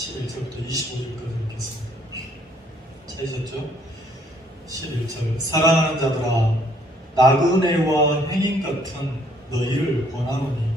11절부터 25절까지 읽겠습니다. 찾으셨죠? 11절. 사랑하는 자들아, 나그네와 행인 같은 너희를 권하노니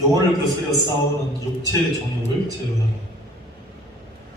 영혼을 거스려 싸우는 육체의 종욕을 제어하라.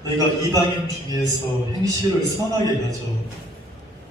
너희가 이방인 중에서 행실을 선하게 가져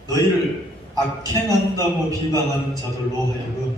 너희를 악행한다고 비방하는 자들로 하여금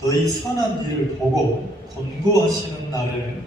너희 선한 일을 보고 권고하시는 날에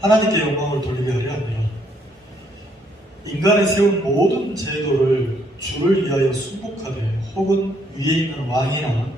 하나님께 영광을 돌리게 하려 합니다. 인간이 세운 모든 제도를 주를 위하여 순복하되 혹은 위에 있는 왕이나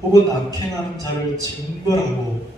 혹은 악행하는 자를 징벌하고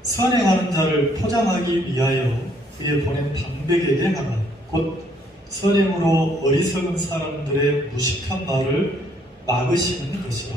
선행하는 자를 포장하기 위하여 그에 보낸 방백에게 하라. 곧 선행으로 어리석은 사람들의 무식한 말을 막으시는 것이라.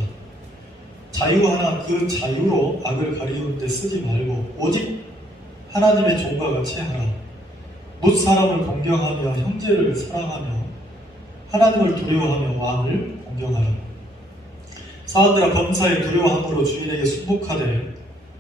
자유하나 그 자유로 악을 가리우는 데 쓰지 말고 오직 하나님의 종과 같이 하라. 못 사람을 공경하며 형제를 사랑하며 하나님을 두려워하며 왕을 공경하라. 사람들아, 범사에 두려워함으로 주인에게 순복하되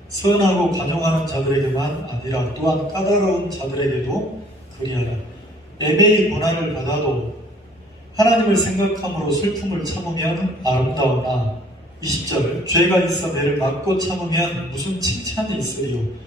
선하고 관용하는 자들에게만 아니라 또한 까다로운 자들에게도 그리하라. 애매히 고난을 받아도 하나님을 생각함으로 슬픔을 참으면 아름다우나 20절. 죄가 있어 매를 맞고 참으면 무슨 칭찬이 있으리요.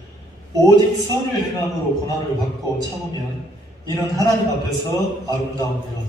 오직 선을 행함으로 고난을 받고 참으면 이는 하나님 앞에서 아름다우니라.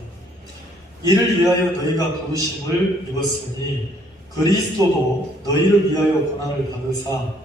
이를 위하여 너희가 부르심을 입었으니 그리스도도 너희를 위하여 고난을 받으사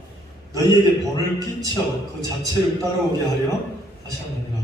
너희에게 본을 끼쳐 그 자체를 따라오게 하려 하셨느니라.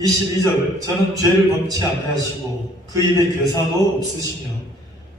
22절. 저는 죄를 범치 아니하시고 그 입에 괴사도 없으시며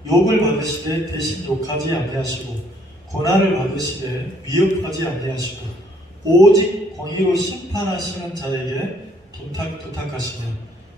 욕을 받으시되 대신 욕하지 아니하시고 고난을 받으시되 위협하지 아니하시고 오직 공의로 심판하시는 자에게 부탁하시며.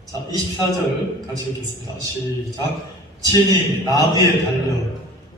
자, 24절 같이 읽겠습니다. 시작. 친히 나무에 달려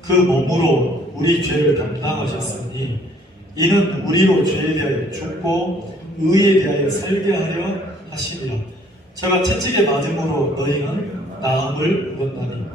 그 몸으로 우리 죄를 담당하셨으니 이는 우리로 죄에 대하여 죽고 의에 대하여 살게 하려 하시니라. 저가 채찍에 맞음으로 너희는 나음을 얻었나니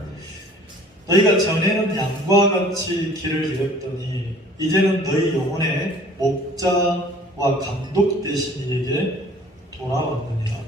너희가 전에는 양과 같이 길을 잃었더니 이제는 너희 영혼의 목자와 감독 되신 이에게 돌아왔느니라.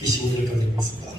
25절까지 읽겠습니다.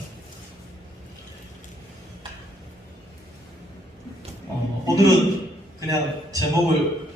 오늘은 그냥 제목을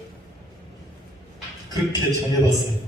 그렇게 정해봤어요.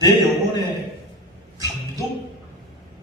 내 영혼의 감독,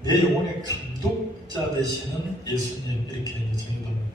내 영혼의 감독자 되시는 예수님, 이렇게 정해봤는데,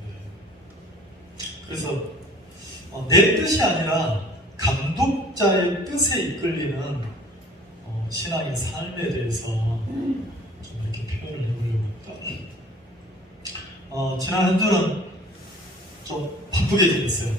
그래서 내 뜻이 아니라 감독자의 뜻에 이끌리는 신앙의 삶에 대해서 좀 이렇게 표현을 해보려고 합니다. 지난 한 주는 좀 바쁘게 지냈어요.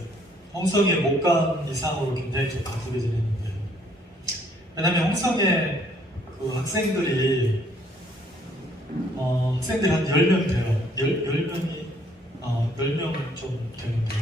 홍성에 못 간 이상으로 굉장히 좀 바쁘게 지냈는데, 왜냐면 홍성에 그 학생들이 한 10명 돼요. 10명이 10명 좀 되는데,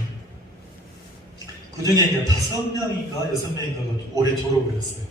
그 중에 이제 5명인가 6명인가가 올해 졸업을 했어요.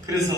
그래서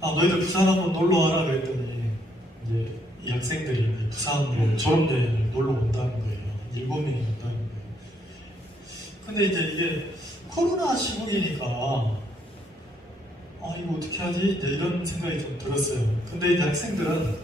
너희들 부산 한번 놀러 와라 그랬더니 이제 이 학생들이 부산으로 졸업여행을 놀러 온다는 거예요. 7명이 온다는 거예요. 근데 이제 이게 코로나 시국이니까 이거 어떻게 하지? 이제 이런 생각이 좀 들었어요. 근데 이제 학생들은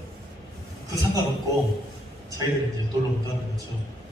그 상관없고 자기들이 이제 놀러 온다는 거죠.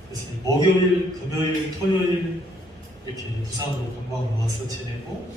그래서 목요일, 금요일, 토요일 이렇게 부산으로 관광을 와서 지내고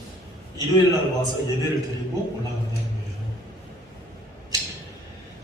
일요일 날 와서 예배를 드리고 올라간다는 거예요.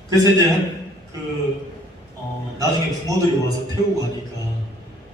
그래서 이제 나중에 부모들이 와서 태우고 가니까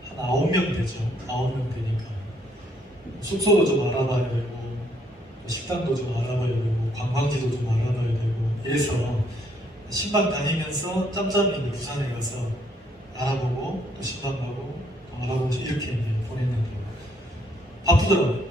한 9명 되죠. 9명 되니까 숙소도 좀 알아봐야 되고 식당도 좀 알아봐야 되고 관광지도 좀 알아봐야 되고 이래서 신방 다니면서 짬짬이 부산에 가서 알아보고 또 신방 가고 또 알아보고 이렇게 보냈는데 바쁘더라고요.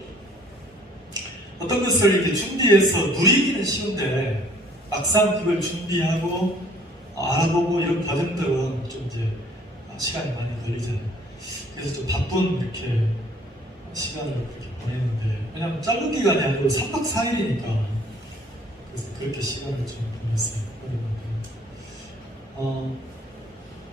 어떤 것을 이렇게 준비해서 누리기는 쉬운데 막상 그걸 준비하고 알아보고 이런 과정들은 좀 이제 시간이 많이 걸리잖아요. 그래서 좀 바쁜 이렇게 시간을 그렇게 보냈는데, 왜냐면 짧은 기간이 아니고 3박 4일이니까 그래서 그렇게 시간을 좀 보냈어요.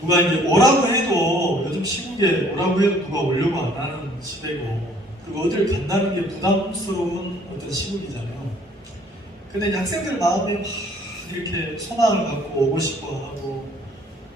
누가 이제 오라고 해도 요즘 시국에 오라고 해도 누가 오려고 안 하는 시대고, 그리고 어딜 간다는 게 부담스러운 어떤 시국이잖아요. 근데 이제 학생들 마음에 막 이렇게 소망을 갖고 오고 싶어 하고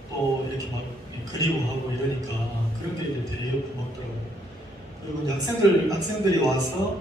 또 이렇게 막 그리워하고 이러니까 그런 게 이제 되게 고맙더라고요. 그리고 이제 학생들이 와서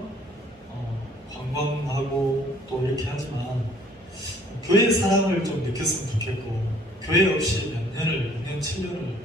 관광하고 또 이렇게 하지만 교회 사랑을 좀 느꼈으면 좋겠고, 교회 없이 몇 년을, 6년, 7년을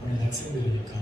보낸 학생들이니까.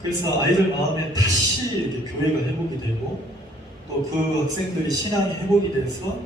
그래서 아이들 마음에 다시 이렇게 교회가 회복이 되고, 또 그 학생들이 신앙이 회복이 돼서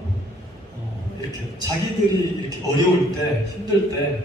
이렇게 자기들이 이렇게 어려울 때, 힘들 때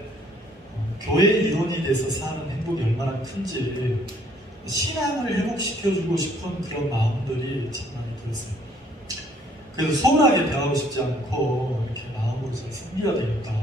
교회 일원이 돼서 사는 행복이 얼마나 큰지 신앙을 회복시켜주고 싶은 그런 마음들이 참 많이 들었어요. 그래서 소홀하게 대하고 싶지 않고 이렇게 마음으로 잘 섬겨야 되겠다.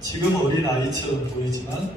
지금 어린 아이처럼 보이지만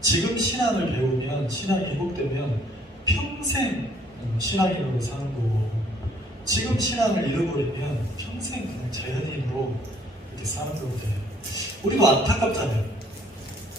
지금 신앙을 배우면, 신앙이 회복되면 평생 신앙인으로 사는 거고, 지금 신앙을 잃어버리면 평생 그냥 자연인으로 이렇게 사는 건데, 우리도 안타깝잖아요.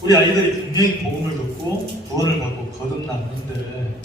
우리 아이들이 분명히 복음을 듣고 구원을 받고 거듭났는데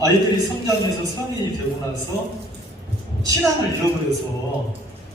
아이들이 성장해서 성인이 되고 나서 신앙을 잃어버려서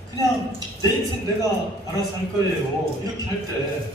그냥 내 인생 내가 알아서 할 거예요 이렇게 할 때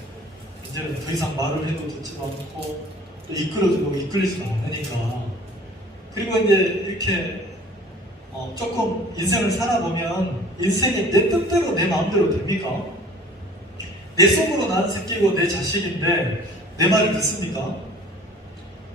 이제 더 이상 말을 해도 듣지도 않고 또 이끌어주고 이끌리지도 않으니까, 그리고 이제 이렇게 조금 인생을 살아보면 인생이 내 뜻대로 내 마음대로 됩니까? 내 속으로 나는 새끼고 내 자식인데 내 말을 듣습니까?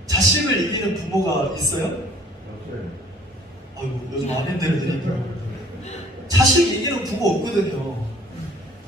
자식을 이기는 부모가 있어요? 아이고, 요즘 아멘대로 드리니까 자식 이기는 부모 없거든요.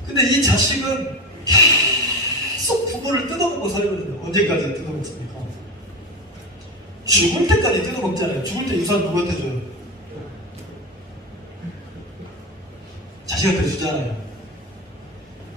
근데 이 자식은 계속 부모를 뜯어먹고 살거든요. 언제까지 뜯어먹습니까? 죽을 때까지 뜯어먹잖아요. 죽을 때 유산 누구한테 줘요? 자식한테 주잖아요.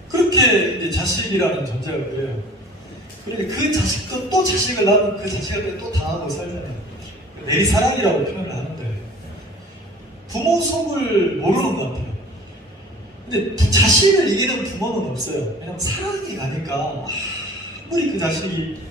그렇게 이제 자식이라는 존재가 그래요. 그러니까 그 자식도 또 자식을 낳으면 그 자식한테 또 당하고 살잖아요. 내리사랑이라고 표현을 하는데 부모 속을 모르는 것 같아요. 근데 자식을 이기는 부모는 없어요. 왜냐면 사랑이 가니까 아무리 그 자식이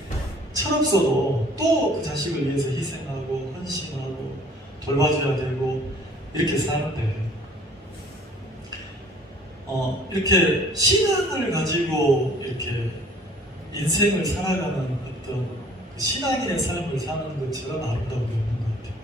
철없어도 또 그 자식을 위해서 희생하고 헌신하고 돌봐줘야 되고 이렇게 사는데, 이렇게 신앙을 가지고 이렇게 인생을 살아가는 어떤 신앙인의 삶을 사는 것처럼 아름다움이 없는 것 같아요.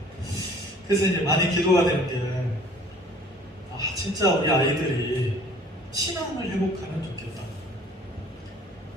그래서 이제 많이 기도가 되는 게, 진짜 우리 아이들이 신앙을 회복하면 좋겠다.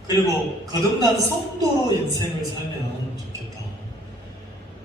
그리고 거듭난 성도로 인생을 살면 좋겠다.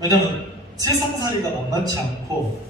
왜냐면 세상살이가 만만치 않고,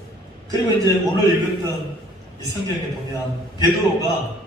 그리고 이제 오늘 읽었던 이 성경에 보면 베드로가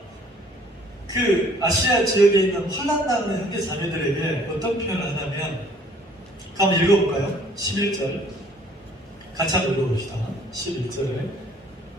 그 아시아 지역에 있는 환난당하는 형제 자매들에게 어떤 표현을 하냐면, 한번 읽어볼까요? 11절 같이 한번 읽어봅시다. 11절에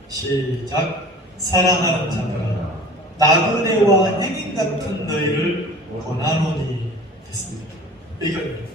시작. 사랑하는 자들아, 나그네와 행인 같은 너희를 권하노니 됐습니다. 여기까지.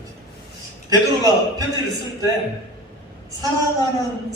베드로가 편지를 쓸 때 사랑하는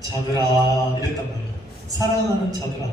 자들아 이랬단 말이에요. 사랑하는 자들아.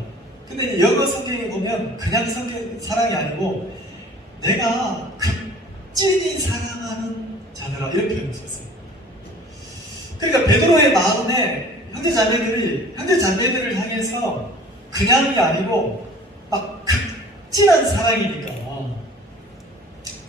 근데 영어 성경에 보면 그냥 사랑이 아니고 내가 극진히 사랑하는 자들아 이런 표현을 썼어요. 그러니까 베드로의 마음에 형제 자매들을 향해서 그냥이 아니고 막 극진한 사랑이니까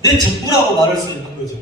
내 전부라고 말할 수 있는 거죠.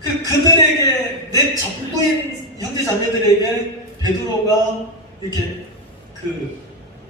그들에게, 내 전부인 형제 자매들에게 베드로가 이렇게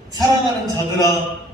사랑하는 자들아,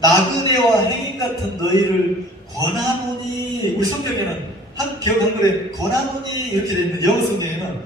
나그네와 행인 같은 너희를 권하노니, 우리 성경에는 개혁 한글에 권하노니 이렇게 되어 있는데 영어 성경에는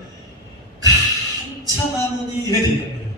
간청하노니 이렇게 되어 있단 말이에요.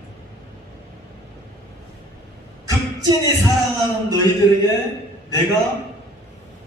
극진히 사랑하는 너희들에게 내가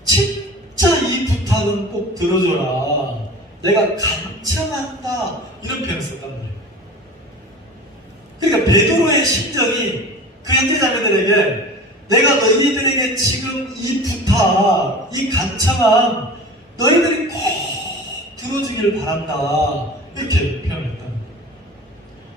진짜 이 부탁은 꼭 들어줘라. 내가 간청한다. 이런 표현을 썼단 말이에요. 그러니까 베드로의 심정이 그 형제자매들에게 내가 너희들에게 지금 이 부탁, 이 간청함 너희들이 꼭 들어주기를 바란다. 이렇게 표현했단 말이에요.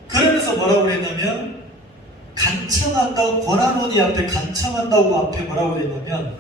그러면서 뭐라고 했냐면 간청한다고, 권하노니 앞에 간청한다고 앞에 뭐라고 했냐면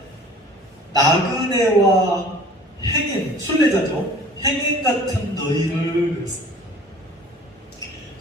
나그네와 행인, 순례자죠. 행인 같은 너희를 그랬어요.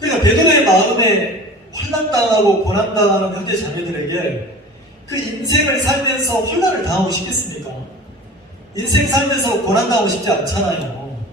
그러니까 베드로의 마음에 환난당하고 고난당하는 현대 자매들에게 그 인생을 살면서 혼란을 당하고 싶겠습니까? 인생 살면서 고난당하고 싶지 않잖아요.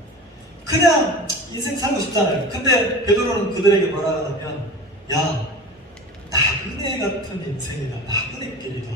그냥 인생 살고 싶잖아요. 근데 베드로는 그들에게 뭐라 하냐면, 야, 나그네 같은 인생이다. 나그네 길이다.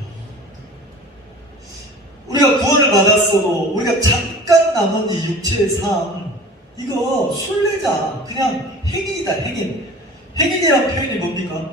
우리가 구원을 받았어도 우리가 잠깐 남은 이 육체의 삶, 이거 순례자, 그냥 행인이다. 행인. 행인이란 표현이 뭡니까?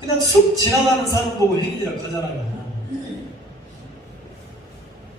그냥 쑥 지나가는 사람 보고 행인이라고 하잖아요.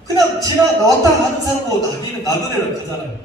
그냥 왔다 가는 사람 보고 나그네라고 하잖아요.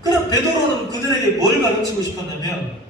그럼 베드로는 그들에게 뭘 가르치고 싶었냐면,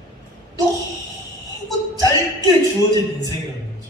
너무 짧게 주어진 인생이라는 거죠.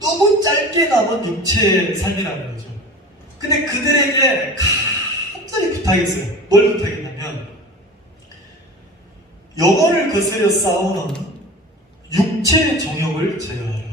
너무 짧게 남은 육체의 삶이라는 거죠. 근데 그들에게 간절히 부탁했어요. 뭘 부탁했냐면, 영혼을 거스려 싸우는 육체의 정욕을 제어하라.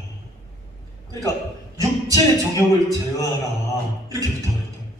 그러니까 육체의 정욕을 제어하라. 이렇게 부탁을 했다는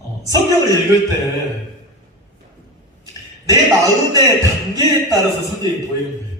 거죠. 성경을 읽을 때 내 마음의 단계에 따라서 성경이 보이는 거예요.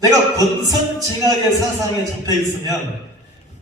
내가 권선징악의 사상에 잡혀 있으면,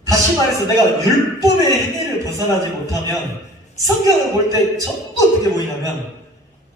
다시 말해서 내가 율법의 행위를 벗어나지 못하면 성경을 볼 때 전부 어떻게 보이냐면,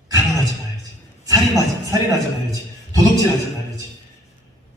가난하지 마야지, 살인하지 마야지, 도둑질하지 마야지,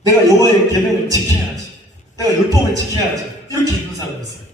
내가 여호와의 계명을 지켜야지, 내가 율법을 지켜야지, 이렇게 읽는 사람이 있어요.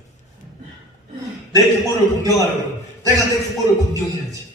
내 부모를 공경하라고, 내가 내 부모를 공경해야지,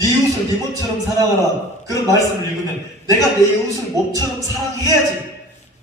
네 이웃을 네 몸처럼 사랑하라, 그런 말씀을 읽으면 내가 내 이웃을 몸처럼 사랑해야지.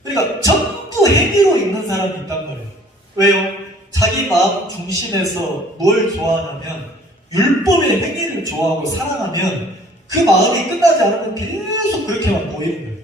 그러니까 전부 행위로 읽는 사람이 있단 말이에요. 왜요? 자기 마음 중심에서 뭘 좋아하냐면 율법의 행위를 좋아하고 사랑하면 그 마음이 끝나지 않으면 계속 그렇게만 보이는 거예요.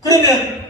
그러면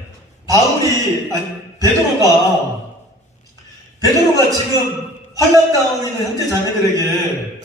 베드로가 지금 환난당하고 있는 형제 자매들에게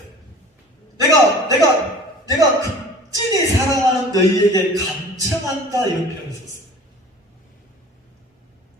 내가 극진히 사랑하는 너희에게 간청한다, 이런 표현을 썼어요.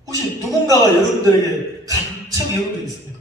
혹시 누군가가 여러분들에게 간청해본 적 있습니까?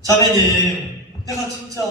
자매님, 내가 진짜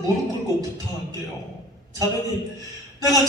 무릎 꿇고 부탁할게요. 자매님, 내가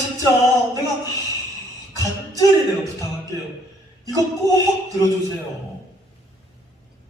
간절히 부탁할게요. 이거 꼭 들어주세요.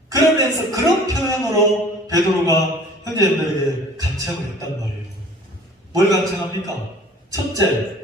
그러면서 그런 표현으로 베드로가 형제들에게 간청을 했단 말이에요. 뭘 간청합니까? 첫째,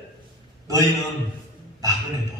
너희는 나그네다.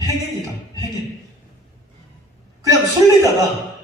행인이다. 행인. 그냥 순례자다.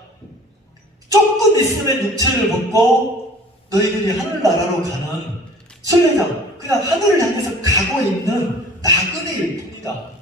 조금 있으면 육체를 벗고 너희들이 하늘나라로 가는 순례자, 그냥 하늘을 향해서 가고 있는 나그네일 뿐이다.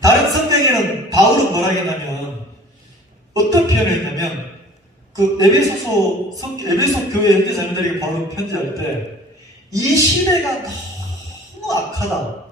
다른 성경에는 바울은 뭐라 했냐면, 어떤 표현을 했냐면, 그 에베소 교회 형제 자매들에게 바울은 편지할 때, 이 시대가 너무 악하다.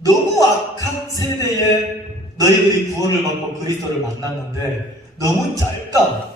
너무 악한 세대에 너희들이 구원을 받고 그리스도를 만났는데 너무 짧다.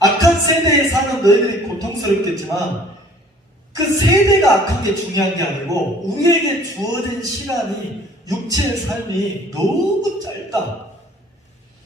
악한 세대에 사는 너희들이 고통스럽겠지만 그 세대가 악한 게 중요한 게 아니고 우리에게 주어진 시간이, 육체의 삶이 너무 짧다.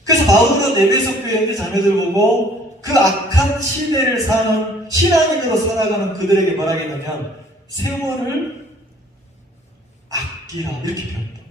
그래서 바울은 에베소 교회 형제 자매들 보고 그 악한 시대를 사는 신앙인으로 살아가는 그들에게 뭐라 했냐면, 세월을 아끼라, 이렇게 표현합니다.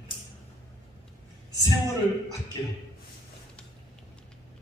세월을 아끼라.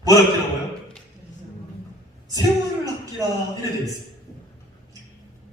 뭘 아끼라고요? 세월을 아끼라, 이래 되어 있어요.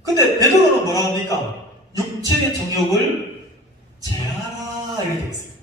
근데 베드로는 뭐라 합니까? 육체의 정욕을 제하라, 이렇게 되어 있어요.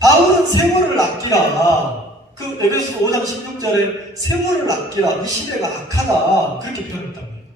바울은 세월을 아끼라, 그 에베소 5장 16절에 세월을 아끼라, 이 시대가 악하다, 그렇게 표현했단 말이에요.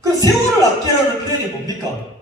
그럼 세월을 아끼라는 표현이 뭡니까?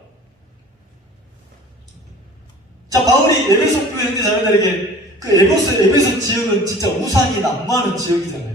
자, 바울이 에베소 교회 형제 자매들에게 그 에베소 지역은 진짜 우상이 난무하는 지역이잖아요.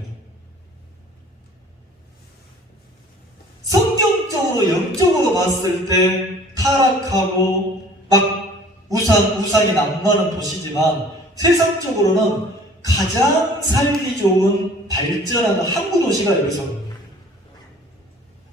성경적으로, 영적으로 봤을 때 타락하고 막 우상이 난무하는 도시지만, 세상적으로는 가장 살기 좋은 발전하는 항구 도시가 에베소입니다.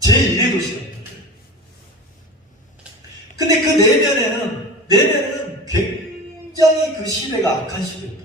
제1의 도시랍니다. 근데 그 내면에는 굉장히 그 시대가 악한 시대였다.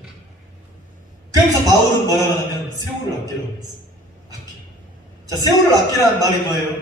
그래서 바울은 뭐라고 하냐면 세월을 아끼라고 했어. 아끼. 자, 세월을 아끼라는 말이 뭐예요?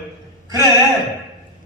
그래,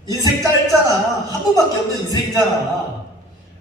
인생 짧잖아. 한 번밖에 없는 인생이잖아.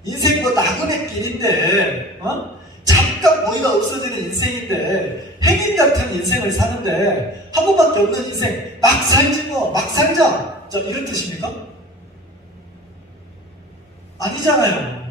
인생 뭐 나그네 길인데, 잠깐 모이가 없어지는 인생인데, 행인 같은 인생을 사는데, 한 번밖에 없는 인생, 막 살지 뭐, 막 살자. 자, 이런 뜻입니까? 아니잖아요.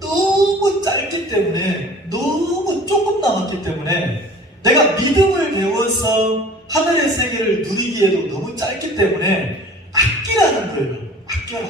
너무 짧기 때문에, 너무 조금 남았기 때문에, 내가 믿음을 배워서 하늘의 세계를 누리기에도 너무 짧기 때문에, 아끼라는 거예요. 아껴라.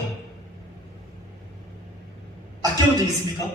아껴본 적 있습니까?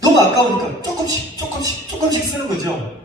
너무 아까우니까 조금씩 쓰는 거죠.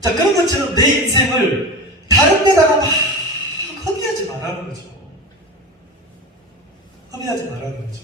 자, 그런 것처럼 내 인생을 다른 데다가 막 허비하지 말라는 거죠. 허비하지 말라는 거죠.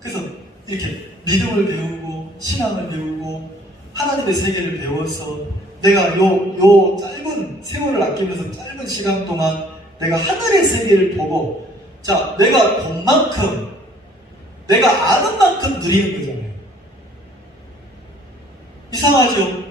그래서 이렇게 믿음을 배우고 신앙을 배우고 하나님의 세계를 배워서 내가 요 짧은 세월을 아끼면서 짧은 시간 동안 내가 하늘의 세계를 보고, 자, 내가 본 만큼, 내가 아는 만큼 누리는 거잖아요. 이상하죠?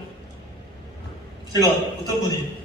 제가 어떤 분이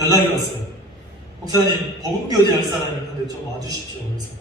연락이 왔어요. 목사님, 복음교제 할 사람이 있는데 좀 와주십시오. 그래서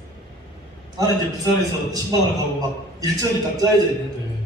나는 이제 부산에서 신방을 가고 막 일정이 딱 짜여져 있는데,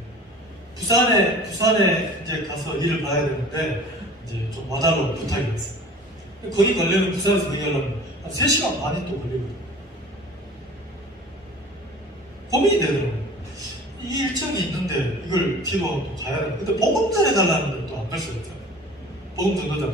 부산에 이제 가서 일을 봐야 되는데, 이제 좀 와달라고 부탁이 왔어요. 거기 가려면, 부산에서 거기 가려면 한 3시간 반이 또 걸리거든요. 고민이 되더라고요. 이 일정이 있는데 이걸 뒤로 또 가야 되나? 근데 복음 전해달라는데 또 안 갈 수가 있잖아요. 복음 전도자가.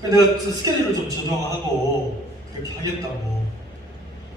그래서 내가 스케줄을 좀 조정하고 그렇게 하겠다고.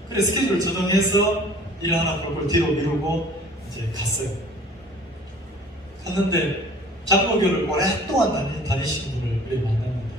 그래, 스케줄을 조정해서 일 하나 벌벌 뒤로 미루고 이제 갔어요. 갔는데 장로교를 오랫동안 다니시는 분을 만났는데,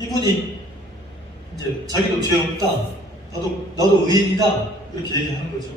이분이 이제 자기도 죄 없다, 나도 의인이다, 이렇게 얘기하는 거죠.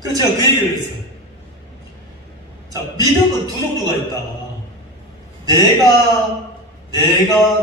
그래서 제가 그 얘기를 했어요. 자, 믿음은 두 종류가 있다. 내가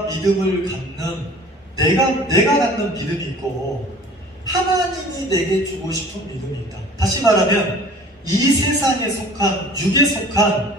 믿음을 갖는, 내가 갖는 믿음이 있고, 하나님이 내게 주고 싶은 믿음이 있다. 다시 말하면, 이 세상에 속한, 육에 속한,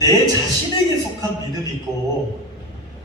내 자신에게 속한 믿음이 있고,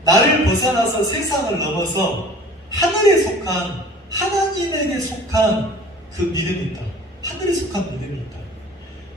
나를 벗어나서 세상을 넘어서 하늘에 속한, 하나님에게 속한 그 믿음이 있다. 하늘에 속한 믿음이 있다.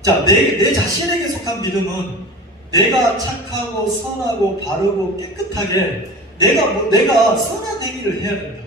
자, 내 자신에게 속한 믿음은 내가 착하고 선하고 바르고 깨끗하게 내가 선한 행위를 해야 된다.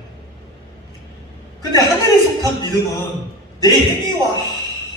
근데 하늘에 속한 믿음은 내 행위와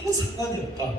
아무 상관이 없다.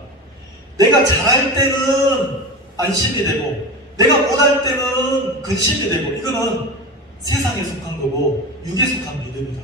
내가 잘할 때는 안심이 되고, 내가 못할 때는 근심이 되고, 이거는 세상에 속한 거고 육에 속한 믿음이다.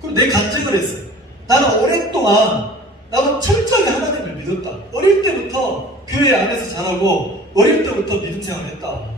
그럼 내 간증을 했어요. 나는 오랫동안 나도 철저히 하나님을 믿었다. 어릴 때부터 교회 안에서 자라고 어릴 때부터 믿음 생활을 했다.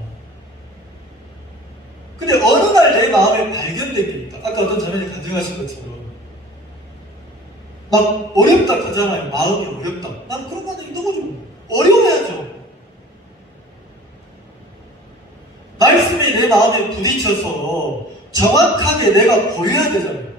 근데 어느 날 내 마음에 발견된 게 있다. 아까 어떤 자매님 간증하신 것처럼 막 어렵다 하잖아요. 마음이 어렵다. 난 그런 반응이 너무 좋아. 어려워야죠. 말씀이 내 마음에 부딪혀서 정확하게 내가 보여야 되잖아요.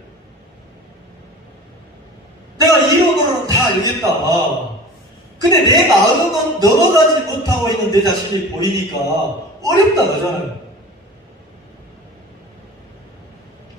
내가 이론으로는 다 알겠다. 근데 내 마음은 넘어가지 못하고 있는 내 자신이 보이니까 어렵다 그러잖아요.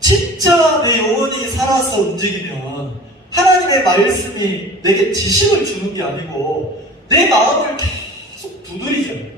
진짜 내 영혼이 살아서 움직이면 하나님의 말씀이 내게 지식을 주는 게 아니고 내 마음을 계속 두드리잖아요.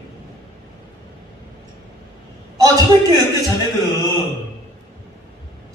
초대교회 현대 자매들은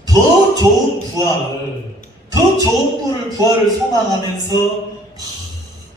더 좋은 부활을, 더 좋은 부활을 소망하면서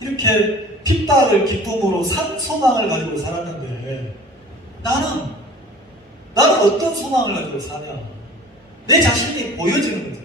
이렇게 핍박을 기쁨으로 산 소망을 가지고 살았는데, 나는 어떤 소망을 가지고 사냐? 내 자신이 보여지는 거죠.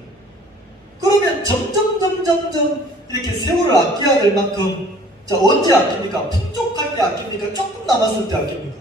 그러면 점점 이렇게 세월을 아껴야 될 만큼, 자, 언제 아낍니까? 풍족할 때 아낍니까? 조금 남았을 때 아낍니까?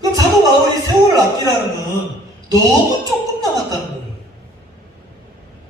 그럼 사도 바울이 세월을 아끼라는 건 너무 조금 남았다는 거예요.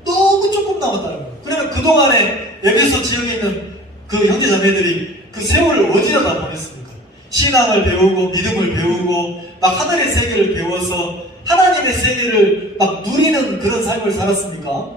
너무 조금 남았다는 거예요. 그러면 그동안에 에베소 지역에 있는 그 형제자매들이 그 세월을 어디다 보냈습니까? 신앙을 배우고 믿음을 배우고 막 하늘의 세계를 배워서 하나님의 세계를 막 누리는 그런 삶을 살았습니까?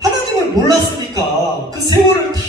하나님을 몰랐으니까 그 세월을 다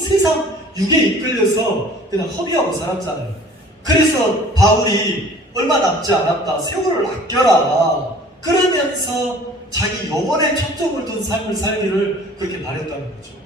세상 육에 이끌려서 그냥 허비하고 살았잖아요. 그래서 바울이 얼마 남지 않았다, 세월을 아껴라 그러면서 자기 영혼에 초점을 둔 삶을 살기를 그렇게 바랬다는 거죠.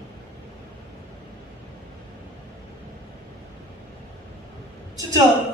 진짜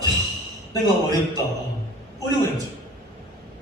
내가 어렵다, 어려워야죠.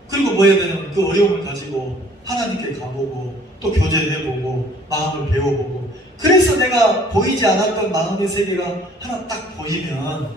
그리고 뭐 해야 되냐면 그 어려움을 가지고 하나님께 가보고 또 교제해보고 마음을 배워보고, 그래서 내가 보이지 않았던 마음의 세계가 하나 딱 보이면,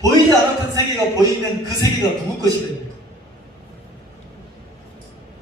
보이지 않았던 세계가 보이면 그 세계가 누구 것이 됩니까?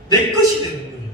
내 것이 되는 거예요.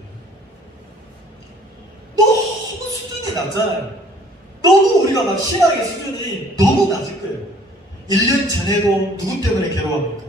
너무 수준이 낮잖아요. 너무 우리가 막 신앙의 수준이 너무 낮을 거예요. 1년 전에도 누구 때문에 괴로워합니까?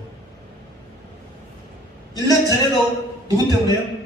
1년 전에도 누구 때문에요?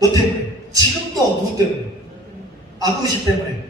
너 때문에. 지금도 누구 때문에? 아버지 때문에.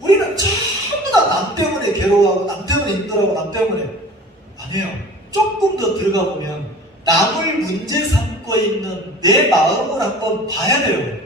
우리는 전부 다 남 때문에 괴로워하고 남 때문에 힘들어하고 남 때문에. 아니에요. 조금 더 들어가 보면 남을 문제 삼고 있는 내 마음을 한번 봐야 돼요.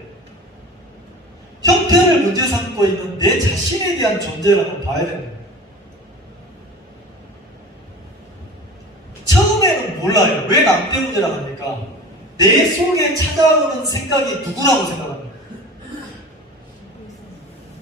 형태를 문제 삼고 있는 내 자신에 대한 존재를 한번 봐야 됩니다. 처음에는 몰라요. 왜 남 때문이라고 합니까? 내 속에 찾아오는 생각이 누구라고 생각합니까?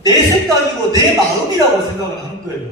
내 생각이고 내 마음이라고 생각을 하는 거예요.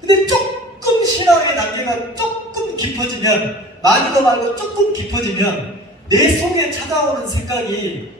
근데 조금 신앙의 단계가 조금 깊어지면, 많이도 말고 조금 깊어지면 내 속에 찾아오는 생각이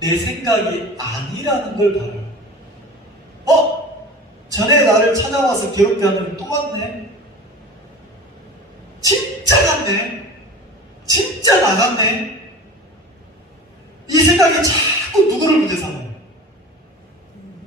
내 생각이 아니라는 걸 봐요. 전에 나를 찾아와서 괴롭게 하는 또 왔네? 진짜 같네? 진짜 나갔네? 이 생각이 자꾸 누구를 문제 삼아요?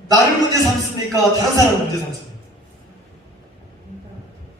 나를 문제 삼습니까? 다른 사람을 문제 삼습니까?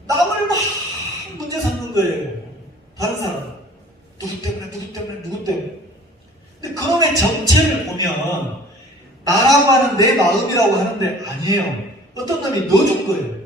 남을 막 문제 삼는 거예요. 다른 사람. 누구 때문에, 누구 때문에, 누구 때문에. 근데 그놈의 정체를 보면 나라고 하는 내 마음이라고 하는데 아니에요. 어떤 놈이 넣어준 거예요.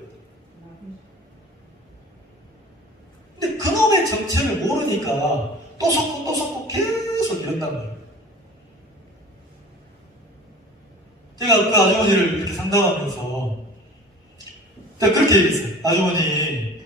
근데 그놈의 정체를 모르니까 또 섞고 계속 이런단 말이에요. 제가 그 아주머니를 이렇게 상담하면서 제가 그렇게 얘기했어요. 아주머니,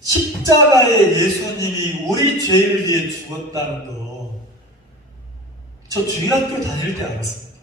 십자가에 예수님이 우리 죄를 위해 죽었다는 거 저 주일학교 다닐 때 알았습니다.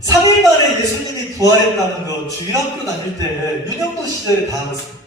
3일 만에 예수님이 부활했다는 거 주일학교 다닐 때 윤영도 시절에 다 알았습니다.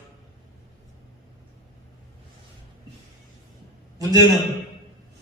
문제는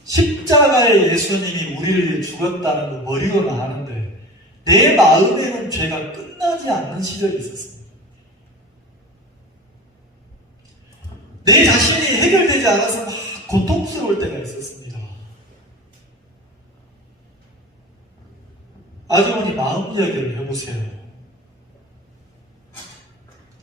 십자가에 예수님이 우리를 위해 죽었다는 거 머리로는 아는데 내 마음에는 죄가 끝나지 않는 시절이 있었습니다. 내 자신이 해결되지 않아서 막 고통스러울 때가 있었습니다. 아주머니 마음 이야기를 해보세요.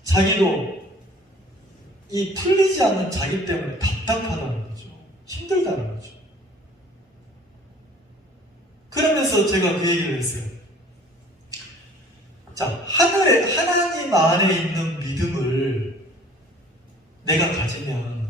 자기도 이 풀리지 않는 자기 때문에 답답하다는 거죠. 힘들다는 거죠. 그러면서 제가 그 얘기를 했어요. 자, 하나님 안에 있는 믿음을 내가 가지면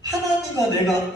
하나님과 내가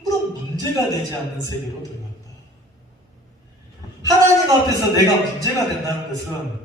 아무런 문제가 되지 않는 세계로 들어간다. 하나님 앞에서 내가 문제가 된다는 것은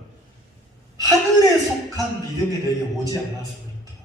하늘에 속한 믿음이 내게 오지 않아서 그렇다.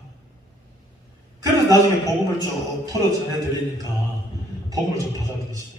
그래서 나중에 복음을 쭉 풀어 전해드리니까 복음을 좀 받아들이시죠.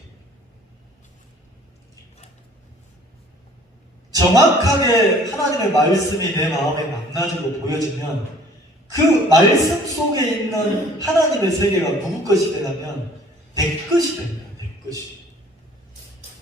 정확하게 하나님의 말씀이 내 마음에 만나지고 보여지면 그 말씀 속에 있는 하나님의 세계가 누구 것이 되냐면 내 것이 됩니다. 내 것이.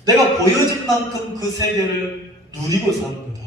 내가 보여진 만큼 그 세계를 누리고 삽니다.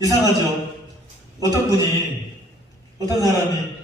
이상하죠? 어떤 사람이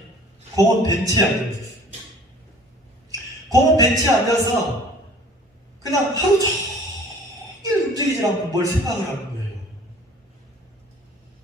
공원 벤치에 앉아있었어요. 공원 벤치에 앉아서 그냥 하루 종일 움직이지 않고 뭘 생각을 하는 거예요.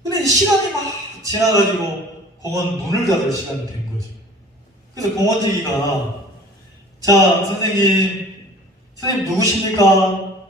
근데 시간이 막 지나가지고 공원 문을 닫을 시간이 된 거죠. 그래서 공원지기가 자 선생님 선생님 누구십니까?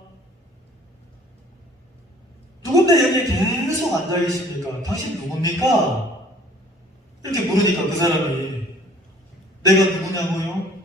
누군데 여기에 계속 앉아 계십니까? 당신 누굽니까? 이렇게 물으니까 그 사람이 내가 누구냐고요?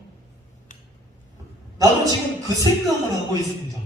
나도 지금 그 생각을 하고 있습니다.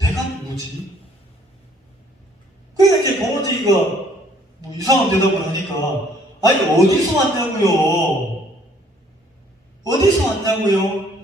내가 누구지? 그러니까 이렇게 고모지기가 뭐 이상한 대답을 하니까 아니 어디서 왔냐고요? 어디서 왔냐고요?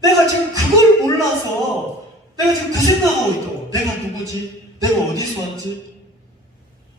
내가 지금 그걸 몰라서 내가 지금 그 생각하고 있다고. 내가 누구지? 내가 어디서 왔지?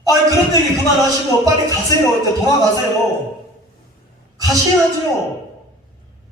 아니 그런 얘기 그만하시고 빨리 가세요. 이제 돌아가세요. 가셔야죠.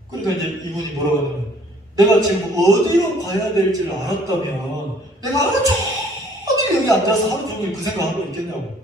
그러니까 이제 이분이 뭐라고 하냐면 내가 지금 어디로 가야 될지를 알았다면 내가 하루 종일 여기 앉아서 하루 종일 그 생각하고 있겠냐고.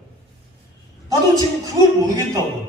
나도 지금 그걸 모르겠다고.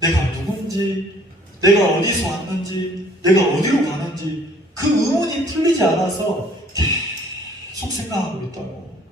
내가 누군지, 내가 어디서 왔는지, 내가 어디로 가는지 그 의문이 풀리지 않아서 계속 생각하고 있다고.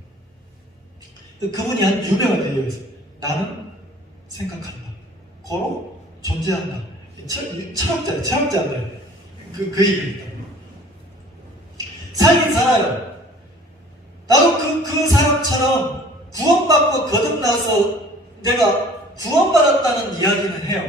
그분이 한 유명한 얘기가 있어요. 나는 생각한다. 고로 존재한다. 철학자인데 그 얘기를 있다. 살긴 살아요. 나도 그 사람처럼 구원받고 거듭나서 내가 구원받았다는 이야기는 해요.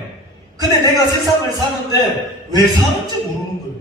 근데 내가 세상을 사는데 왜 사는지 모르는 거예요.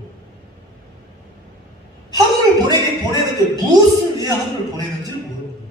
하루를 보내는데 무엇을 위해 하루를 보내는지 모르는 거예요.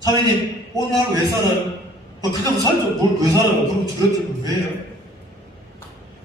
자매님, 오늘 하루 왜 살아요? 그냥 살죠. 뭘 왜 살아요? 그럼 저랬지만 왜 해요?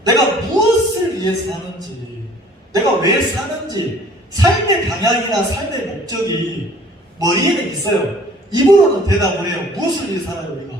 내가 무엇을 위해 사는지, 내가 왜 사는지, 삶의 방향이나 삶의 목적이 머리에는 있어요. 입으로는 대답을 해요. 무엇을 위해 살아요, 우리가?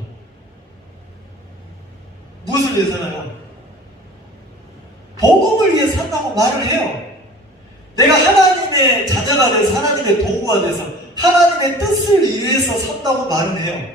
무엇을 위해 살아요? 복음을 위해 산다고 말을 해요. 내가 하나님의 자녀가 돼서 하나님의 도구가 돼서 하나님의 뜻을 위해서 산다고 말을 해요.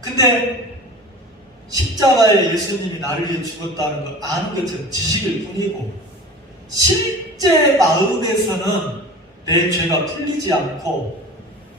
근데 십자가에 예수님이 나를 위해 죽었다는 걸 아는 것은 지식일 뿐이고 실제 마음에서는 내 죄가 풀리지 않고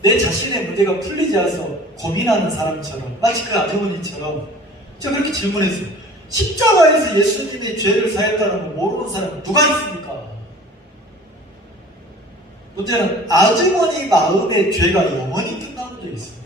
내 자신의 문제가 풀리지 않아서 고민하는 사람처럼 마치 그 아주머니처럼 제가 그렇게 질문했어요. 십자가에서 예수님이 죄를 사했다는 걸 모르는 사람이 누가 있습니까? 문제는 아주머니 마음의 죄가 영원히 끝나는 게 있어요.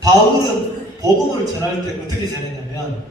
바울은 복음을 전할 때 어떻게 전했냐면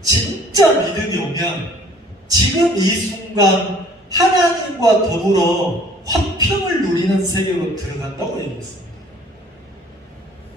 진짜 믿음이 오면 지금 이 순간 하나님과 더불어 화평을 누리는 세계로 들어간다고 얘기했습니다.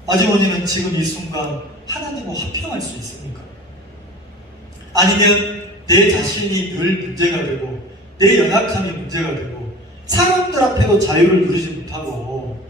아주머니는 지금 이 순간 하나님과 화평할 수 있습니까? 아니면 내 자신이 늘 문제가 되고 내 연약함이 문제가 되고 사람들 앞에도 자유를 누리지 못하고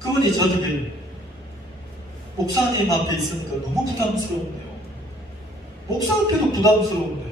그분이 저한테 목사님 앞에 있으니까 너무 부담스럽네요. 목사 앞에도 부담스러운데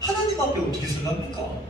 하나님 앞에 어떻게 설합니까?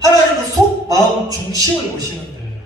하나님은 속 마음 중심을 보시는데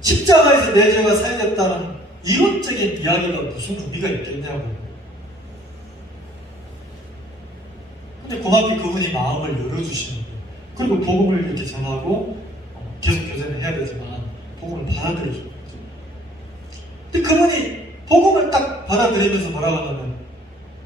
십자가에서 내 죄가 사해졌다는 이론적인 이야기가 무슨 의미가 있겠냐고. 근데 고맙게 그분이 마음을 열어주시는 거예요. 그리고 복음을 이렇게 전하고 계속 교제를 해야 되지만 복음을 받아들여줘요. 근데 그분이 복음을 딱 받아들이면서 뭐라고 하냐면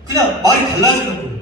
그냥 말이 달라지는 거예요.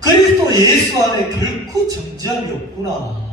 그리스도 예수 안에 결코 정죄함이 없구나.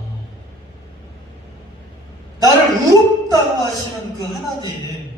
나를 의롭다고 하시는 그 하나님,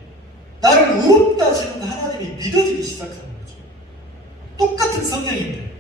나를 의롭다 하시는 그 하나님이 믿어지기 시작하는 거죠. 똑같은 성경인데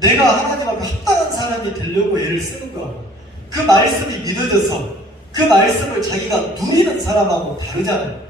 내가 하나님 앞에 합당한 사람이 되려고 애를 쓰는 거하고 그 말씀이 믿어져서 그 말씀을 자기가 누리는 사람하고 다르잖아요.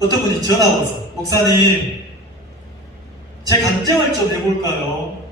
어떤 분이 전화 와서 목사님 제 간증을 좀 해볼까요?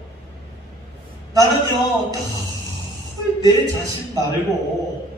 나는요 늘 내 자신 말고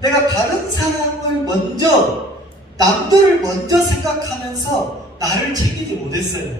내가 다른 사람을 먼저 남들을 먼저 생각하면서 나를 챙기지 못했어요.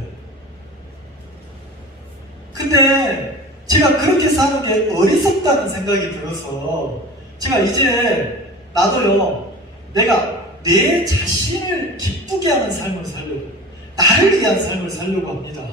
근데 제가 그렇게 사는 게 어리석다는 생각이 들어서 제가 이제 나도요 내가 내 자신을 기쁘게 하는 삶을 살려고 나를 위한 삶을 살려고 합니다.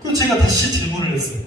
그럼 제가 다시 질문을 했어요.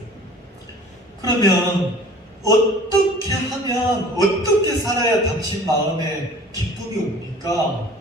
그러면 어떻게 하면, 어떻게 살아야 당신 마음에 기쁨이 옵니까?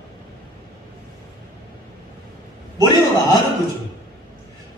머리로는 아는 거죠.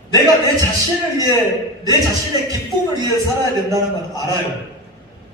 내가 내 자신을 위해, 내 자신의 기쁨을 위해 살아야 된다는 건 알아요.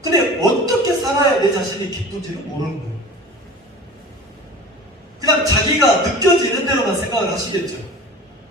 근데 어떻게 살아야 내 자신이 기쁜지는 모르는 거예요. 그냥 자기가 느껴지는 대로만 생각을 하시겠죠.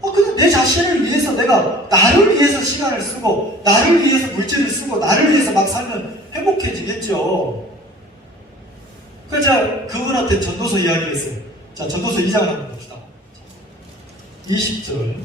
근데 내 자신을 위해서, 내가 나를 위해서 시간을 쓰고, 나를 위해서 물질을 쓰고, 나를 위해서 막 살면 행복해지겠죠. 그래서 제가 그분한테 전도서 이야기를 했어요. 자, 전도서 2장을 한번 봅시다. 20절.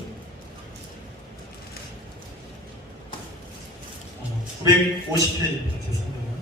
950페이지입니다. 제 성경은.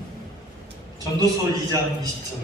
전도서 2장 20절.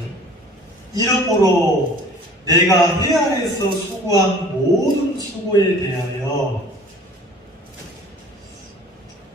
이러므로 내가 해 아래에서 수고한 모든 수고에 대하여,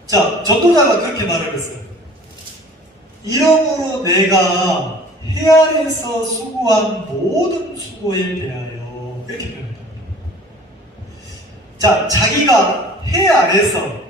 자, 전도자가 그렇게 말을 했어요. 이러므로 내가 해 아래에서 수고한 모든 수고에 대하여, 이렇게 표현합니다. 자, 자기가 해 아래에서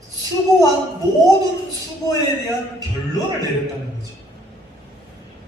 수고한 모든 수고에 대한 결론을 내렸다는 거죠.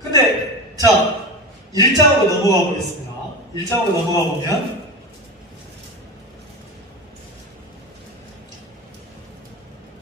근데 자, 1장으로 넘어가 보겠습니다. 1장으로 넘어가 보면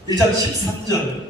(1장) 13절.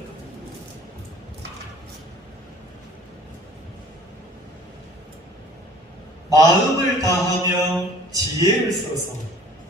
마음을 다하며 지혜를 써서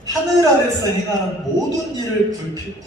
하늘 아래서 행하는 모든 일을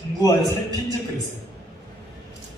궁구하여 살핀즉 그랬어요.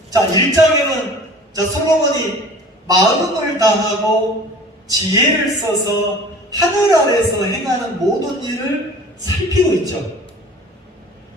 자, 1장에는 자, 솔로몬이 마음을 다하고 지혜를 써서 하늘 아래서 행하는 모든 일을 살피고 있죠.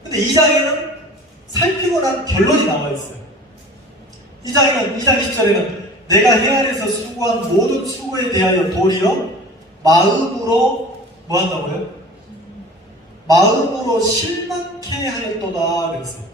근데 2장에는 살피고 난 결론이 나와 있어요. 2장 20절에는 내가 해 아래서 수고한 모든 수고에 대하여 도리어 마음으로 뭐 한다고요? 마음으로 실망케 하였도다 그랬어요.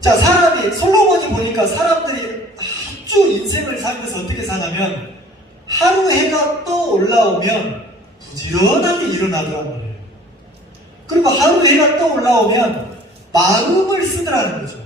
자, 사람이, 솔로몬이 보니까 사람들이 아주 인생을 살면서 어떻게 사냐면 하루 해가 떠 올라오면 부지런하게 일어나더란 말이에요. 그리고 하루 해가 떠 올라오면 마음을 쓰더라는 거죠.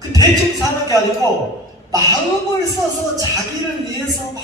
그 대충 사는 게 아니고 마음을 써서 자기를 위해서 막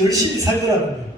열심히 살더라는 거예요.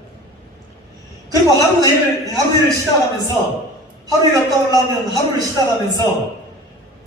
그리고 하루를 시작하면서, 하루가 떠올라면 하루를 시작하면서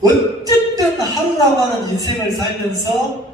어쨌든 하루라고 하는 인생을 살면서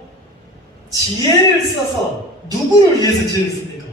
지혜를 써서 누구를 위해서 지혜를 씁니까?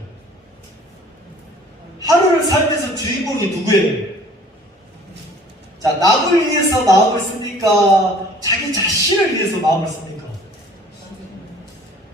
하루를 살면서 주인공이 누구예요? 자, 남을 위해서 마음을 씁니까? 자기 자신을 위해서 마음을 씁니까?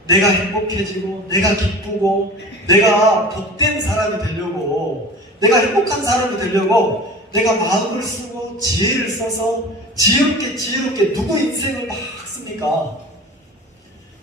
내가 행복해지고, 내가 기쁘고, 내가 복된 사람이 되려고, 내가 행복한 사람이 되려고 내가 마음을 쓰고 지혜를 써서 지혜롭게 누구 인생을 막 씁니까?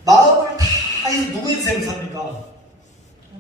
마음을 다 해서 누구 인생을 삽니까?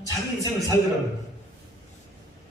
자기 인생을 살더라고요.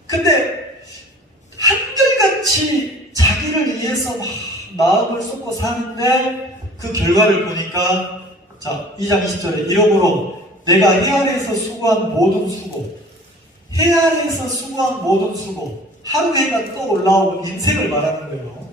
근데 한결같이 자기를 위해서 막 마음을 쏟고 사는데 그 결과를 보니까 자, 2장 20절에 이러므로 내가 해 아래에서 수고한 모든 수고, 해 아래에서 수고한 모든 수고, 하루 해가 또 올라오고 인생을 말하는 거예요.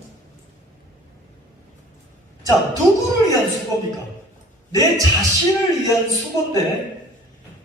자, 누구를 위한 수고입니까? 내 자신을 위한 수고인데,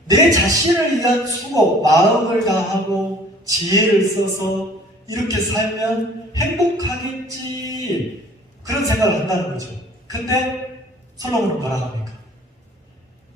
내 자신을 위한 수고, 마음을 다하고 지혜를 써서 이렇게 살면 행복하겠지, 그런 생각을 한다는 거죠. 근데 솔로몬은 뭐라 합니까?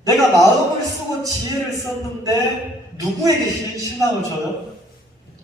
내가 마음을 쓰고 지혜를 썼는데 누구에게 실망을 줘요?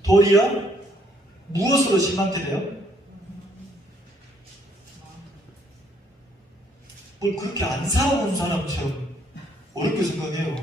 도리어 무엇으로 실망케 돼요? 뭘 그렇게 안 살아본 사람처럼 어렵게 생각해요.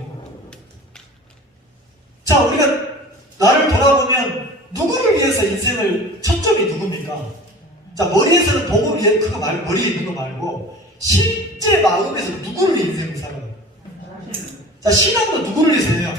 자, 우리가 나를 돌아보면 누구를 위해서 인생을, 초점이 누굽니까? 자, 머리에서는 복을 위해 그거 말고, 머리에 있는 거 말고 실제 마음에서 누구를 위해 인생을 살아요? 자, 신앙도 누구를 위해서 해요?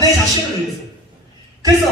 내 자신을 위해서. 그래서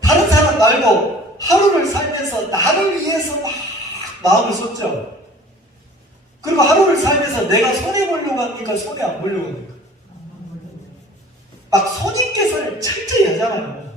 다른 사람 말고 하루를 살면서 나를 위해서 막 마음을 쏟죠. 그리고 하루를 살면서 내가 손해보려고 합니까? 손해 안 보려고 합니까? 막 손익계산을 철저히 하잖아요.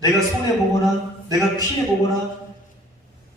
내가 손해보거나 내가 피해보거나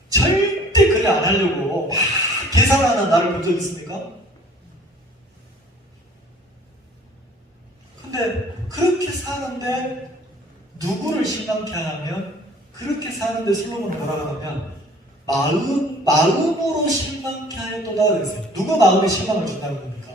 절대 그래 안 하려고 막 계산하는 나를 본 적 있습니까? 근데 그렇게 사는데 누구를 실망케 하냐면, 그렇게 사는데 솔로몬은 뭐라고 하냐면 마음으로 실망케 하였도다 그랬어요. 누구 마음에 실망을 준다는 겁니까?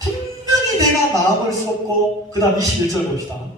분명히 내가 마음을 쏟고, 그 다음 21절 봅시다.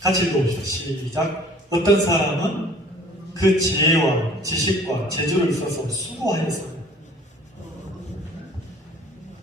같이 읽어봅시다. 시작. 어떤 사람은 그 지혜와 지식과 재주를 써서 수고하였어요.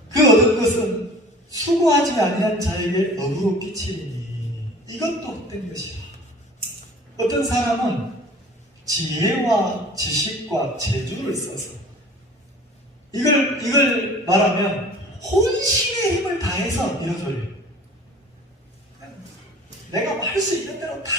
그 얻은 것은 수고하지 아니한 자에게 업으로 끼치리니 이것도 헛된 것이라. 어떤 사람은 지혜와 지식과 재주를 써서, 이걸 말하면 혼신의 힘을 다해서 이런 소리예요. 내가 할 수 있는 대로 다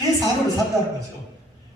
해서 하루를 산다는 거죠.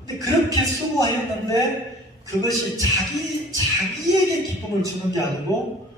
근데 그렇게 수고하였는데 그것이 자기에게 기쁨을 주는 게 아니고,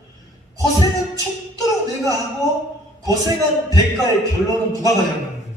고생은 죽도록 내가 하고 고생한 대가의 결론은 누가 가져가는 거예요?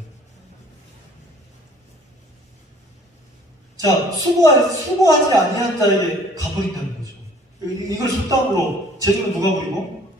자, 수고하지 아니한 자에게 가버린다는 거죠. 이걸 속담으로 제주는 누가 부리고?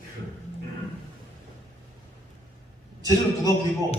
제주는 누가 부리고?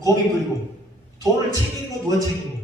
곰이 부리고. 돈을 챙기는 건 누가 챙기고?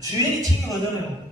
주인이 챙겨가잖아요.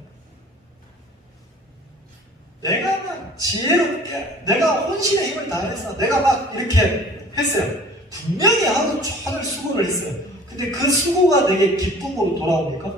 내가 막 지혜롭게, 내가 혼신의 힘을 다해서 내가 막 이렇게 했어요. 분명히 하루 종일 수고를 했어요. 근데 그 수고가 내게 기쁨으로 돌아옵니까?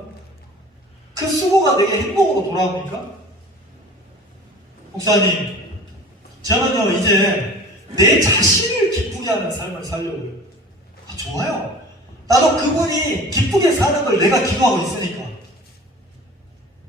그 수고가 내게 행복으로 돌아옵니까? 목사님, 저는요 이제 내 자신을 기쁘게 하는 삶을 살려고요. 좋아요. 나도 그분이 기쁘게 사는 걸 내가 기도하고 있으니까.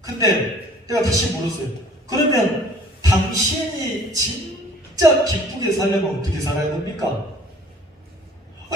근데 내가 다시 물었어요. 그러면 당신이 진짜 기쁘게 살려면 어떻게 살아야 됩니까?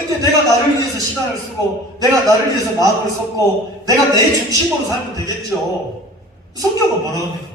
이제 내가 나를 위해서 시간을 쓰고, 내가 나를 위해서 마음을 쏟고, 내가 내 중심으로 살면 되겠죠. 성경은 뭐라고 합니까?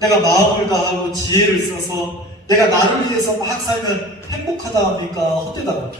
내가 마음을 다하고 지혜를 써서 내가 나를 위해서 막 살면 행복하다 합니까? 헛되다 하는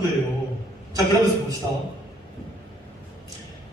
거예요. 자, 그러면서 봅시다.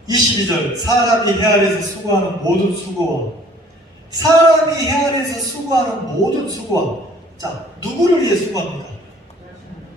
22절. 사람이 해 아래에서 수고하는 모든 수고와, 사람이 해 아래에서 수고하는 모든 수고와, 자, 누구를 위해 수고합니까?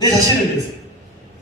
내 자신을 위해서.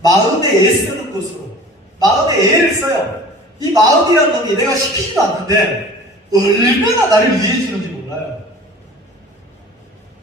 마음에 애쓰는 것으로, 마음에 애를 써요. 이 마음이라는 놈이 내가 시키지도 않는데 얼마나 나를 위해 주는지 몰라요.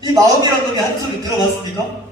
이 마음이라는 놈이 하는 소리 들어봤습니까?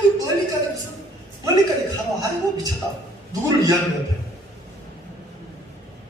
그 멀리까지 가면 아이고 미쳤다. 누구를 위하는 것 같아요?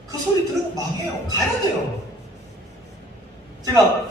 그 소리 들으면 망해요. 가야 돼요. 제가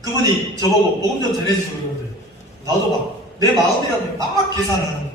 그분이 저보고 복음 좀 전해주시고 그러는데, 나도 막 내 마음이라는 막 계산을 하는 거야.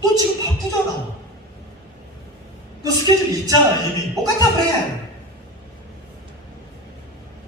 너 지금 바쁘잖아. 너 스케줄이 있잖아. 이미 못 간다 그래.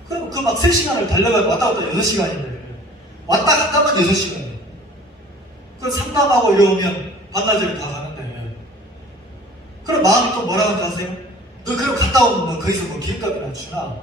그럼 그 막 3시간을 달려가고 왔다 갔다 6시간인데 왔다 갔다만 6시간이에요. 그 상담하고 이러면 반나절이 다 가는데, 그럼 마음이 또 뭐라고 하는지 아세요? 너 그럼 갔다 오면 너 거기서 뭐 기름값이나 주나?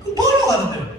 그럼 뭐하러 가는데?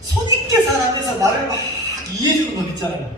손익 계산하면서 나를 막 이해해주는 놈 있잖아요.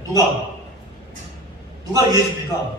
누가 이해해줍니까?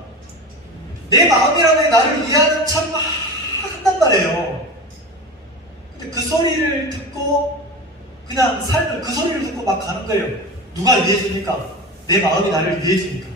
내 마음이라면 나를 이해하는 척 막 한단 말이에요. 근데 그 소리를 듣고 그냥 삶을 그 소리를 듣고 막 가는 거예요. 누가 이해해주니까? 내 마음이 나를 이해해주니까.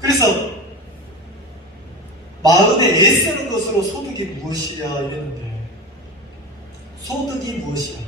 그래서 마음에 애쓰는 것으로 소득이 무엇이야 이랬는데, 소득이 무엇이야?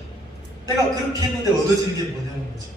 내가 그렇게 했는데 얻어지는 게 뭐냐는 거죠.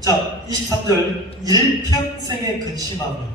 자, 23절. 일평생의 근심하며.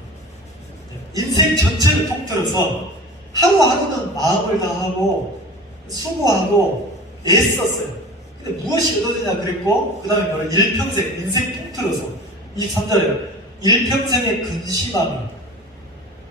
인생 전체를 통틀어서 하루하루는 마음을 다하고 수고하고 애썼어요. 근데 무엇이 얻어지냐 그랬고, 그 다음에 뭐라? 일평생, 인생 통틀어서. 23절에 일평생의 근심하며.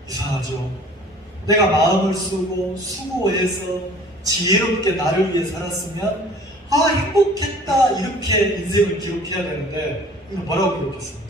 이상하죠. 내가 마음을 쓰고 수고해서 지혜롭게 나를 위해 살았으면 행복했다 이렇게 인생을 기록해야 되는데, 이거 뭐라고 기록했습니까?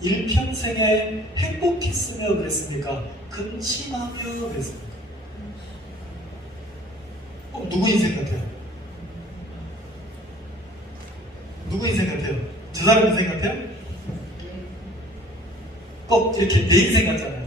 일평생에 행복했으며 그랬습니까? 근심하며 그랬습니까? 누구 인생 같아요? 누구 인생 같아요? 저 사람 인생 같아요? 꼭 이렇게 내 인생 같잖아요.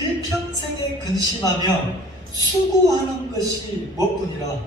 일평생에 근심하며 수고하는 것이 무엇뿐이라?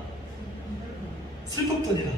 슬픔뿐이라.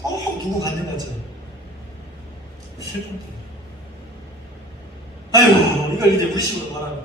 꼭 누구 갖는 거죠? 슬픔뿐이라. 아이고, 이걸 이제 우리식으로 말하면,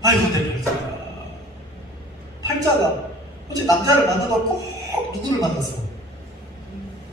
아이고, 내 팔자가. 팔자가, 어째 남자를 만나도 꼭 누구를 만났어?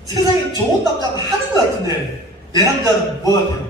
세상에 좋은 남자가 하는 것 같은데, 내 남자는 뭐 같아요?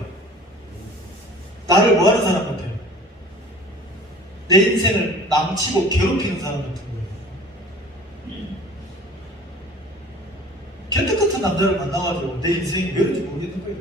나를 뭐 하는 사람 같아요? 내 인생을 망치고 괴롭히는 사람 같은 거예요. 견적 같은 남자를 만나가지고 내 인생이 왜 그런지 모르겠는 거예요.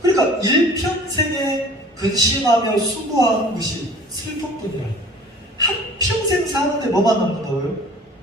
그러니까 일평생에 근심하며 수고하는 것이 슬픔뿐이라. 한평생 사는데 뭐만 남는다고요?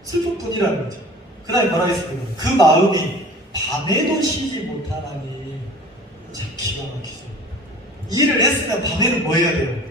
슬픔뿐이라는 거죠. 그 다음에 뭐라 했습니까? 그 마음이 밤에도 쉬지 못하나니. 참 기가 막히죠. 일을 했으면 밤에는 뭐 해야 돼요?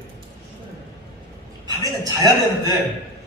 밤에는 자야 되는데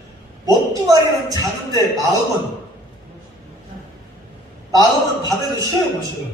몸뚱아리는 자는데 마음은 밤에도 쉬어요, 못 쉬어요?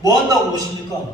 뭐 한다고 못 쉽니까?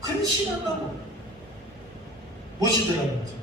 근심한다고 못 쉬더라는 거죠.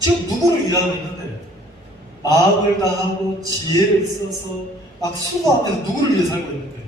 지금 누구를 위하고 있는데 마음을 다하고 지혜를 써서 막 수고하면서 누구를 위해 살고 있는데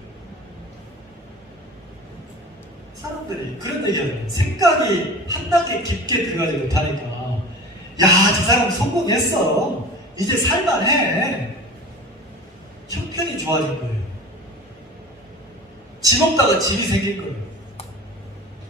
사람들이 그런 얘기하잖아요. 생각이 한 단계 깊게 들어가지 못하니까 야, 저 사람 성공했어. 이제 살만해. 형편이 좋아진 거예요. 집 없다가 집이 생긴 거예요.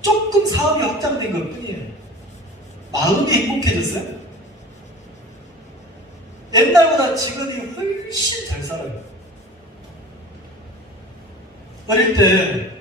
조금 사업이 확장된 것 뿐이에요. 마음이 행복해졌어요. 옛날보다 지금이 훨씬 잘 살아요. 어릴 때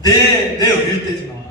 내 어릴 때지만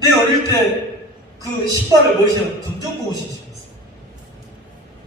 내 어릴 때 그 신발을 뭐 신어요? 검정고무신 신었어요.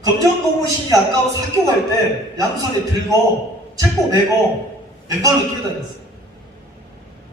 검정고무신이 아까워서 학교 갈 때 양손에 들고 책보 메고 맨발로 뛰어다녔어요.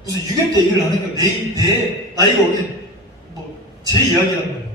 무슨 6.25 때 일을 하니까 내 나이가 어디 제 이야기라는 거예요.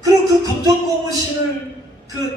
그럼 그 검정고무신을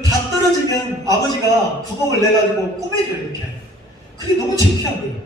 다 떨어지면 아버지가 구멍을 내가지고 꾸며줘요, 이렇게. 그게 너무 창피한 거예요.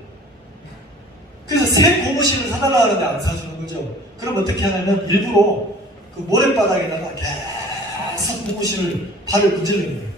그래서 새 고무신을 사달라 하는데 안 사주는 거죠. 그럼 어떻게 하냐면 일부러 그 모래바닥에다가 계속 고무신을 발을 문지르는 거예요.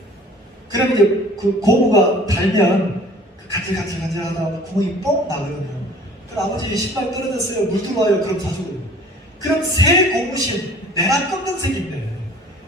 그러면 이제 그 고무가 달면 간질간질 하다가 구멍이 뻥 나거든요. 그럼 아버지 신발 떨어졌어요. 물 들어와요. 그럼 사주거든요. 그럼 새 고무신, 내랑 검정색인데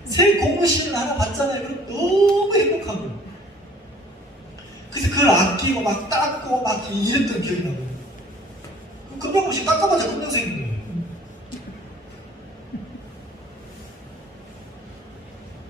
새 고무신을 하나 봤잖아요. 그럼 너무 행복한 거예요. 그래서 그걸 아끼고 막 닦고 막 이랬던 기억이 나거든요. 검정고무신 닦아봤자 검정색인 거예요.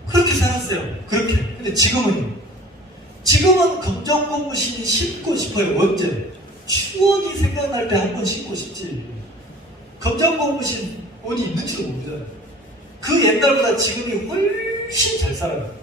그렇게 살았어요. 그렇게. 근데 지금은 검정고무신이 신고 싶어요. 언제? 추억이 생각날 때 한 번 신고 싶지. 검정고무신 옷이 있는지도 모르잖아요. 그 옛날보다 지금이 훨씬 잘 살아요.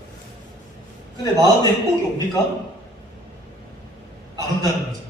근데 마음에 행복이 옵니까? 안 온다는 거죠.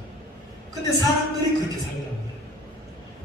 근데 사람들이 그렇게 살더라는 거예요.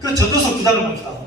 그 전도서 9장을 봅시다.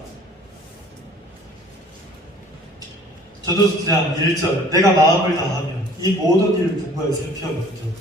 전도서 9장 1절. 내가 마음을 다하며 이 모든 일을 분부하여 살펴보죠.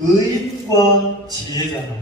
의인과 지혜자나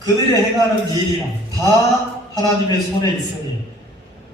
그들이 행하는 일이나 다 하나님의 손에 있으니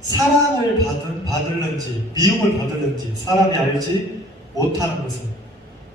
사랑을 받을는지 미움을 받을는지 사람이 알지 못하는 것은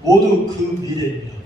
모두 그 미래입니다.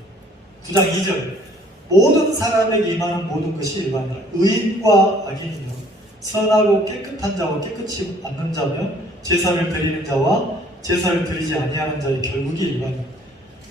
9장 2절. 모든 사람에게 임하는 모든 것이 일반이라. 의인과 악인이며 선하고 깨끗한 자와 깨끗이 않는 자며 제사를 드리는 자와 제사를 드리지 아니하는 자의 결국이 일반이다.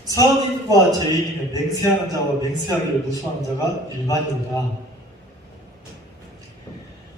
선인과 죄인이며 맹세하는 자와 맹세하기를 무수하는 자가 일반이다.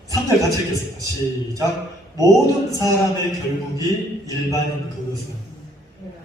3절 같이 읽겠습니다. 시작. 모든 사람의 결국이 일반인 그것은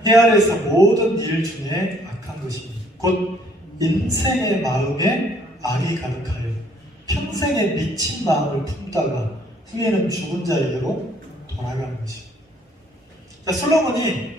해 아래에서 모든 일 중에 악한 것이니 곧 인생의 마음에 악이 가득하여 평생에 미친 마음을 품다가 후에는 죽은 자에게로 돌아가는 것이. 자, 솔로몬이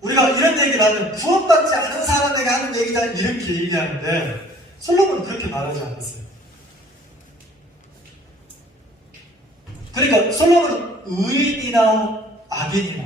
우리가 이런 얘기를 하면 구원받지 않은 사람에게 하는 얘기다 이렇게 얘기하는데 솔로몬은 그렇게 말하지 않았어요. 그러니까 솔로몬은 의인이나 악인이나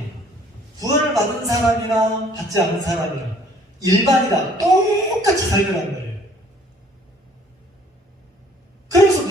구원을 받은 사람이나 받지 않은 사람이나 일반이나 똑같이 살더라는 거예요.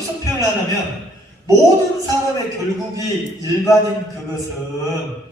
무슨 표현을 하냐면 모든 사람의 결국이 일반인 그것은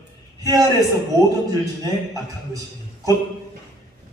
해 아래에서 모든 일 중에 악한 것이니 곧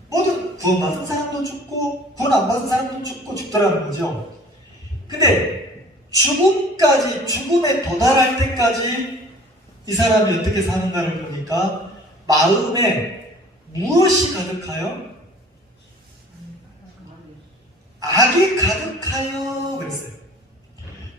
모든 구원받은 사람도 죽고 구원 안 받은 사람도 죽고 죽더라는 거죠. 근데 죽음까지 죽음에 도달할 때까지 이 사람이 어떻게 사는가를 보니까 마음에 무엇이 가득하여? 악이 가득하여 그랬어요.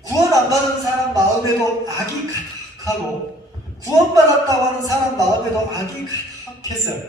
구원 안 받은 사람 마음에도 악이 가득하고 구원받았다고 하는 사람 마음에도 악이 가득했어요.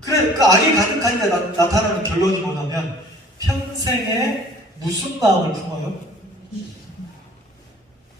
그래, 그 악이 가득하니까 나타나는 결론이 뭐냐면 평생에 무슨 마음을 품어요?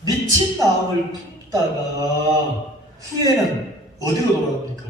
미친 마음을 품다가 후에는 어디로 돌아갑니까?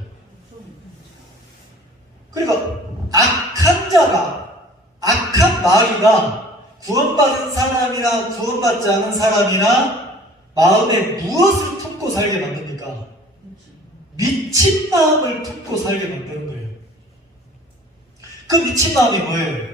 그러니까 악한 자가, 악한 마귀가 구원받은 사람이나 구원받지 않은 사람이나 마음에 무엇을 품고 살게 만듭니까? 미친 마음을 품고 살게 만드는 거예요. 그 미친 마음이 뭐예요?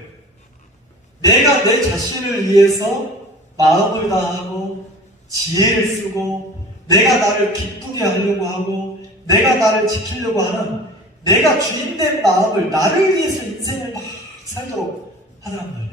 내가 내 자신을 위해서 마음을 다하고 지혜를 쓰고 내가 나를 기쁘게 하려고 하고 내가 나를 지키려고 하는 내가 주인된 마음을 나를 위해서 인생을 막 살도록 하더란 말이에요.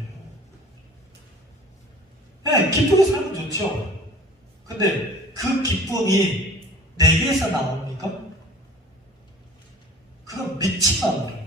네, 기쁘게 살면 좋죠. 근데 그 기쁨이 내게서 나옵니까? 그건 미친 마음이에요.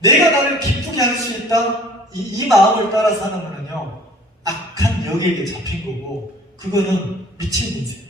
내가 나를 기쁘게 할 수 있다? 이 마음을 따라 사는 거는요, 악한 영에게 잡힌 거고, 그거는 미친 인생이에요.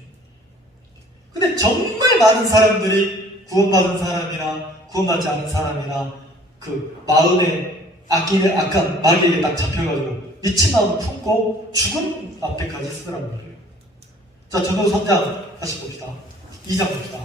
근데 정말 많은 사람들이 구원받은 사람이나 구원받지 않은 사람이나 그 마음에 악한 마귀에게 딱 잡혀가지고 미친 마음을 품고 죽음 앞에까지 쓰더란 말이에요. 자, 저도 3장 다시 봅시다. 2장 봅시다.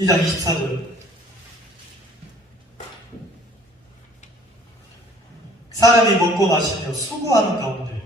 2장 24절. 사람이 먹고 마시며 수고하는 가운데.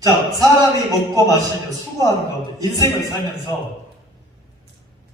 자, 사람이 먹고 마시며 수고하는 가운데 인생을 살면서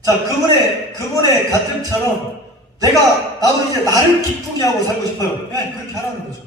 자, 그분의 가정처럼 나도 이제 나를 기쁘게 하고 살고 싶어요. 네, 그렇게 하라는 거죠.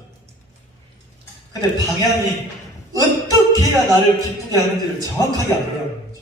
근데 방향이 어떻게 해야 나를 기쁘게 하는지를 정확하게 알아야하는 거죠.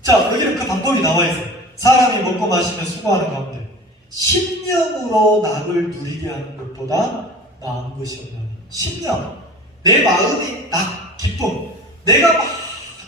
자, 여기는 그 방법이 나와 있어요. 사람이 먹고 마시며 수고하는 가운데 심령으로 낙을 누리게 하는 것보다 나은 것이 없나니. 심령, 내 마음이 낙, 기쁨, 내가 막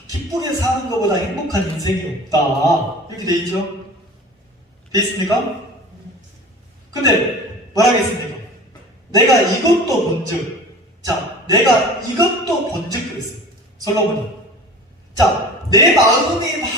기쁘게 사는 것보다 행복한 인생이 없다. 이렇게 돼 있죠? 돼 있습니까? 근데 뭐라 하겠습니까? 내가 이것도 본즉, 자, 내가 이것도 본즉 그랬어요. 솔로몬이. 자, 내 마음이 막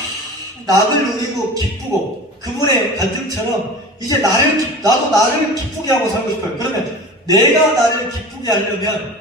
낙을 누리고 기쁘고 그분의 간증처럼 이제 나도 나를 기쁘게 하고 살고 싶어요. 그러면 내가 나를 기쁘게 하려면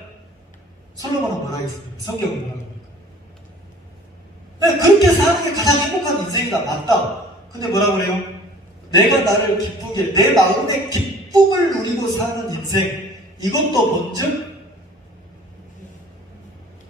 솔로몬은 뭐라 하겠습니까? 성경은 뭐라 합니까? 그렇게 사는 게 가장 행복한 인생이다. 맞다. 근데 뭐라 그래요? 내가 나를 기쁘게, 내 마음의 기쁨을 누리고 사는 인생, 이것도 본즉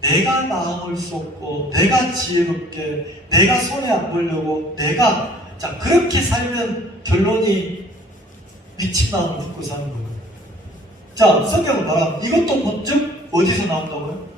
내가 마음을 쏟고 내가 지혜롭게 내가 손해 안 보려고 자, 그렇게 살면 결론이 미친 마음을 품고 사는 거예요. 자, 성경은 말하면 이것도 본즉 어디서 나온다고요?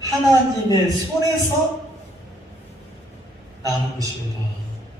하나님의 손에서 나는 것이로다.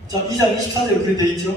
자, 2장 24절에 그렇게 되어 있죠?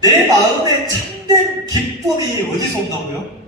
내 마음에 참된 기쁨이 어디서 온다고요?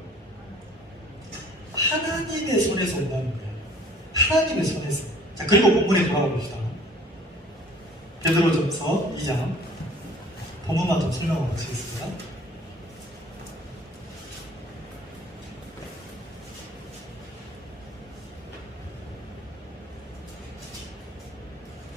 하나님의 손에서 온다는 거예요. 하나님의 손에서. 자, 그리고 본문에 돌아가 봅시다. 베드로전서 2장. 본문만 좀 설명하고 마치겠습니다.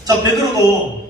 자, 베드로도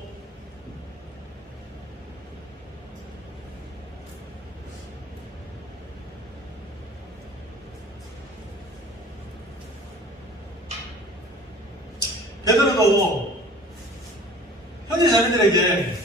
현재 자녀들에게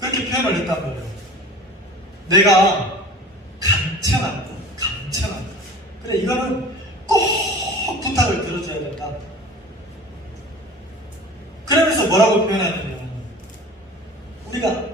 그렇게 표현을 했단 말이에요. 내가 감청한다. 그래, 이거는 꼭 부탁을 들어줘야 된다. 그러면서 뭐라고 표현하냐면 우리가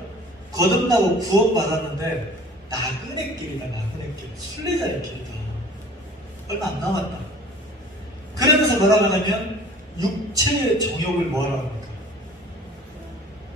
거듭나고 구원받았는데 나그네 길이다. 나그네 길. 순례자의 길이다. 얼마 안 남았다. 그러면서 뭐라고 하냐면 육체의 정욕을 뭐하라 합니까?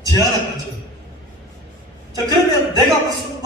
제한하죠. 자, 그러면 내가 무슨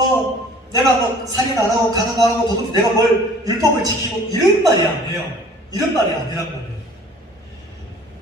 내가 살인 안 하고 가난 안 하고 도둑 내가 뭘 율법을 지키고 이런 말이 아니에요. 이런 말이 아니란 말이에요.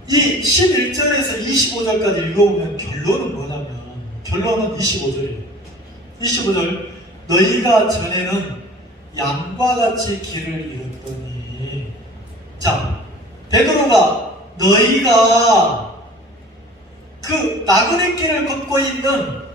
이 11절에서 25절까지 읽어보면 결론은 뭐냐면 결론은 25절이에요. 25절 너희가 전에는 양과 같이 길을 잃었더니 자 베드로가 너희가 그 나그네 길을 걷고 있는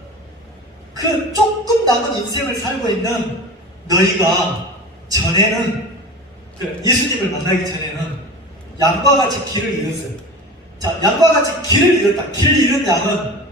그 조금 남은 인생을 살고 있는 너희가 전에는 예수님을 만나기 전에는 양과 같이 길을 잃었어요. 자, 양과 같이 길을 잃었다. 길 잃은 양은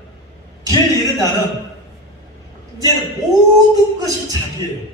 이제는 모든 것이 자기예요.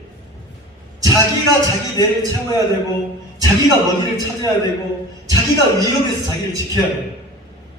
자기가 자기 배를 채워야 되고 자기가 먹이를 찾아야 되고 자기가 위험해서 자기를 지켜야 돼요.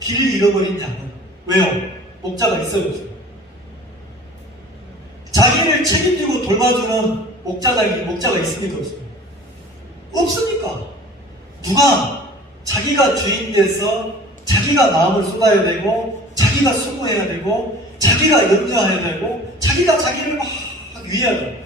길을 잃어버린 양은 왜요? 목자가 있어요, 없어요? 자기를 책임지고 돌봐주는 목자가 있습니까, 없어요? 없으니까 누가 자기가 주인 돼서 자기가 마음을 쏟아야 되고 자기가 수고해야 되고 자기가 염려해야 되고 자기가 자기를 막 위해야 돼요.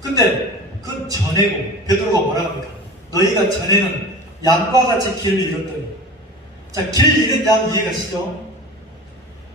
근데 그건 전에고 베드로가 뭐라고 합니까? 너희가 전에는 양과 같이 길을 잃었더니 자, 길 잃은 양 이해가시죠?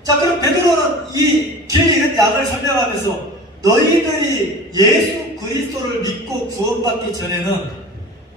자, 그럼 베드로는 이 길 잃은 양을 설명하면서 너희들이 예수 그리스도를 믿고 구원받기 전에는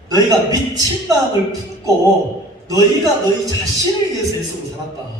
너희가 미친 마음을 품고 너희가 너희 자신을 위해서 애쓰고 살았다.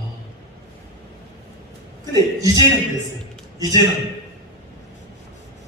근데 이제는 그랬어요. 이제는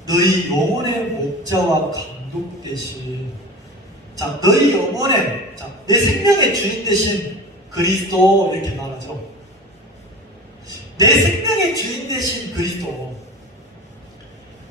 너희 영혼의 목자와 감독 대신 자, 너희 영혼의 내 생명의 주인 대신 그리스도 이렇게 말하죠. 내 생명의 주인 대신 그리스도.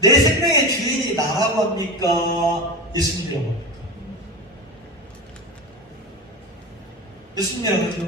내 생명의 주인이 나라고 합니까? 예수님이라고 합니까? 예수님이라고 하죠.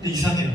근데 이상해요.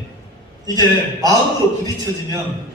이게 마음으로 부딪혀지면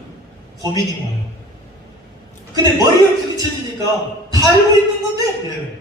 고민이 와요. 근데 머리에 부딪혀지니까 다 알고 있는 건데 그래요.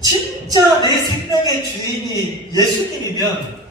진짜 내 생명의 주인이 예수님이면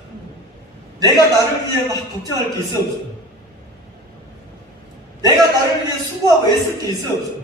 내가 나를 위해 막 걱정할 게 있어요, 없어요? 내가 나를 위해 수고하고 애쓸 게 있어요, 없어요?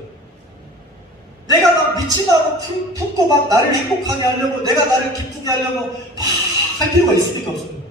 내가 막 미친마음을 품고 막 나를 행복하게 하려고 내가 나를 기쁘게 하려고 막 할 필요가 있습니까, 없습니까?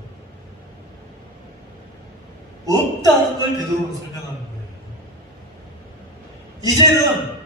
없다는 걸 베드로는 설명하는 거예요. 이제는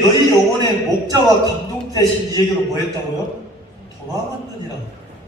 너희 영혼의 목자와 감독 대신 이 얘기로 뭐 했다고요? 돌아왔느니라.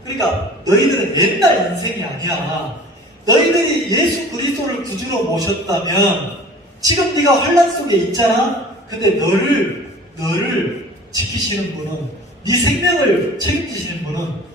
그러니까 너희들은 옛날 인생이 아니야. 너희들이 예수 그리스도를 구주로 모셨다면 지금 네가 환난 속에 있잖아. 근데 너를 지키시는 분은 네 생명을 책임지시는 분은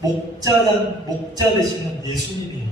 목자 되시는 예수님이야.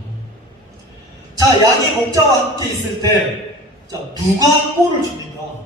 자, 양이 목자와 함께 있을 때 자, 누가 꼴을 줍니까?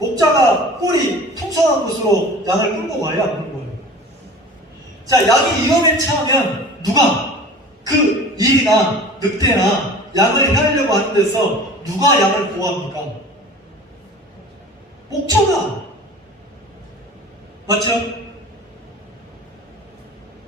목자가 꼴이 통솔한 곳으로 양을 끌고 가야 안 끌고 가요. 자, 양이 위험에 처하면 누가 그 일이나 늑대나 양을 해하려고 하는 데서 누가 양을 보호합니까? 목자가. 맞죠?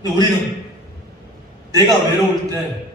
근데 우리는 내가 외로울 때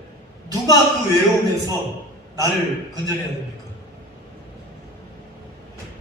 누가 그 외로움에서 나를 건져내야 됩니까?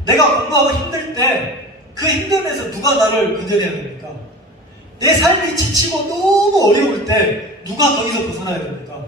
내가 공부하고 힘들 때 그 힘듦에서 누가 나를 건져내야 됩니까? 내 삶이 지치고 너무 어려울 때 누가 거기서 벗어나야 됩니까?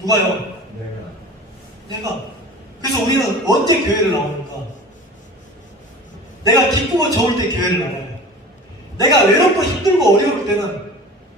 누가요? 내가. 그래서 우리는 언제 교회를 나옵니까? 내가 기쁘고 좋을 때 교회를 나와요. 내가 외롭고 힘들고 어려울 때는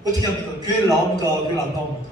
어떻게 합니까? 교회를 나옵니까? 교회를 안 나옵니까?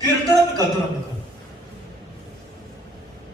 교회를 떠납니까? 안 떠납니까?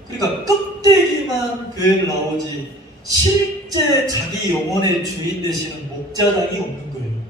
그러니까 껍데기만 교회를 나오지 실제 자기 영혼의 주인 되시는 목자장이 없는 거예요.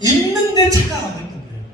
있는데 차가 안 있는 거예요.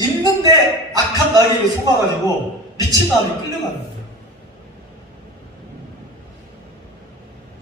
있는데 악한 마귀를 속아가지고 미친 마음이 끌려가는 거예요.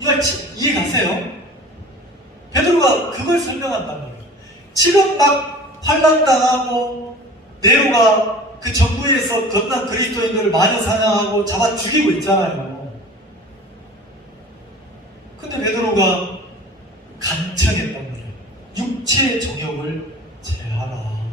이걸 이해 가세요? 베드로가 그걸 설명한단 말이에요. 지금 막 환난 당하고 네로가 그 정부에서 건난 그리스도인들을 마녀 사냥하고 잡아 죽이고 있잖아요. 근데 베드로가 간청했단 말이에요. 육체의 정욕을 제하라.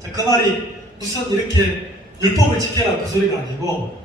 자, 그 말이 무슨 이렇게 율법을 지켜라 그 소리가 아니고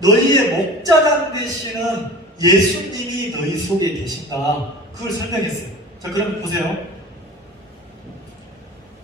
너희의 목자장 되시는 예수님이 너희 속에 계신다. 그걸 설명했어요. 자, 그럼 보세요.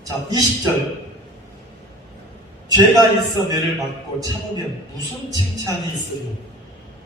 자, 20절. 죄가 있어 매를 맞고 참으면 무슨 칭찬이 있으리요?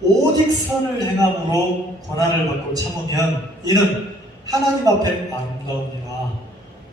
오직 선을 행함으로 고난을 받고 참으면 이는 하나님 앞에 아름다우니라.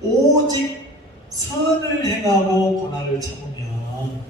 오직 선을 행하고 고난을 참으면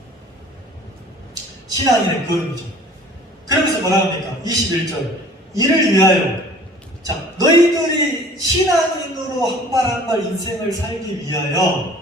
신앙인의 걸음이죠. 그러면서 뭐라 합니까? 21절. 이를 위하여, 자, 너희들이 신앙인으로 한 발 한 발 인생을 살기 위하여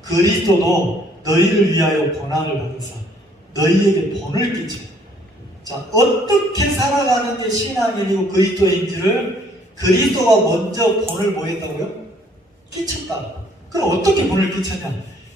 그리스도도 너희를 위하여 고난을 받으사 너희에게 본을 끼쳐. 자, 어떻게 살아가는 게 신앙인이고 그리스도인지를 그리스도가 먼저 본을 보였다고요? 끼쳤다. 그럼 어떻게 본을 끼쳤냐?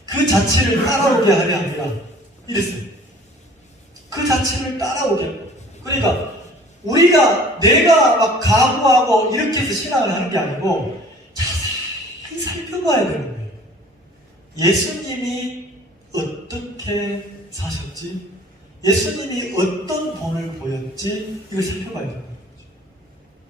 그 자체를 따라오게 하려 아니라 이랬어요. 그 자체를 따라오게 하려. 그러니까 내가 막 각오하고 이렇게 해서 신앙을 하는 게 아니고 자세히 살펴봐야 되는 거예요. 예수님이 어떻게 사셨지? 예수님이 어떤 본을 보였지? 이걸 살펴봐야 되는 거죠.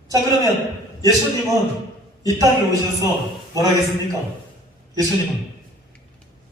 자, 그러면 예수님은 이 땅에 오셔서 뭐라 하겠습니까? 예수님은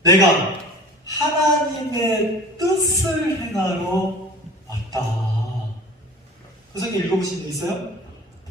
내가 하나님의 뜻을 행하러 왔다. 그 성경 읽어보신 적 있어요?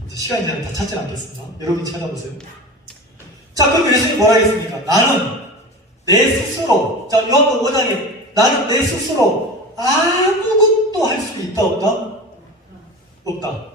시간이 지나면 다 찾지 않겠습니다. 여러분 찾아보세요. 자, 그럼 예수님이 뭐라 하겠습니까? 나는 내 스스로, 자, 요한복음 5장에 나는 내 스스로 아무것도 할 수 있다 없다? 없다.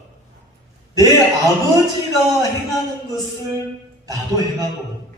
내 아버지가 행하는 것을 나도 행하고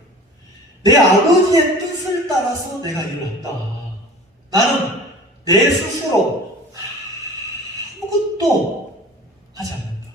내 아버지의 뜻을 따라서 내가 일을 한다. 나는 내 스스로 아무것도 하지 않는다.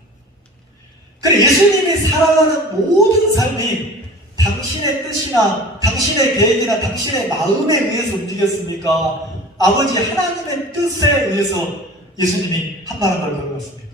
그래, 예수님이 살아가는 모든 삶이 당신의 뜻이나 당신의 계획이나 당신의 마음에 의해서 움직였습니까? 아버지 하나님의 뜻에 의해서 예수님이 한 발 한 발 걸어갔습니까?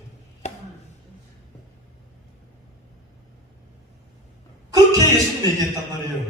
그렇게 예수님이 얘기했단 말이에요.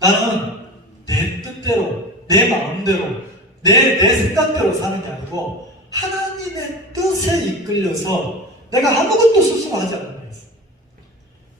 나는 내 뜻대로, 내 마음대로, 내 생각대로 사는 게 아니고 하나님의 뜻에 이끌려서 내가 아무것도 스스로 하지 않는 거예요.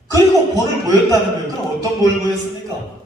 그리고 본을 보였다는 거예요. 그럼 어떤 본을 보였습니까?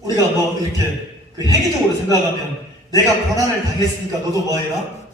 우리가 뭐 이렇게 그 행위적으로 생각하면 내가 고난을 당했으니까 너도 뭐 해라?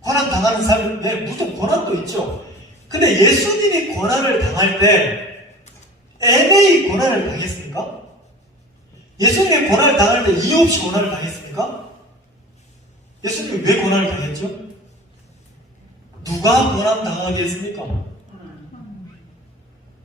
고난 당하는 사람은 무슨 고난도 있죠. 근데 예수님이 고난을 당할 때 애매히 고난을 당했습니까? 예수님이 고난을 당할 때 이유 없이 고난을 당했습니까? 예수님이 왜 고난을 당했죠? 누가 고난 당하게 했습니까?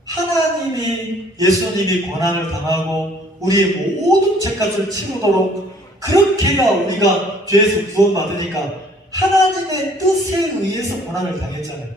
하나님이 예수님이 고난을 당하고 우리의 모든 죄값을 치르도록 그렇게 해야 우리가 죄에서 구원받으니까 하나님의 뜻에 의해서 고난을 당했잖아요.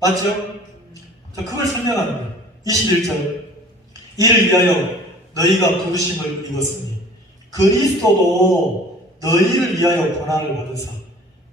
맞죠? 자, 그걸 설명하는 거예요. 21절. 이를 위하여 너희가 부르심을 입었으니 그리스도도 너희를 위하여 고난을 받으사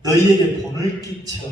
너희에게 본을 끼쳐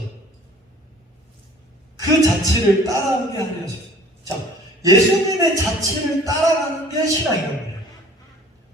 그 자체를 따라오게 하려 하셨어요. 자, 예수님의 자체를 따라가는 게 신앙이라는 거예요.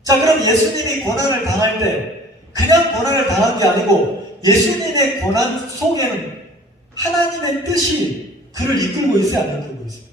자, 그럼 예수님이 고난을 당할 때 그냥 고난을 당한 게 아니고 예수님의 고난 속에는 하나님의 뜻이 그를 이끌고 있어요, 안 이끌고 있어요?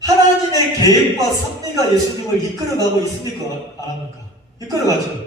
하나님의 계획과 섭리가 예수님을 이끌어가고 있습니까? 안 합니까? 이끌어가죠.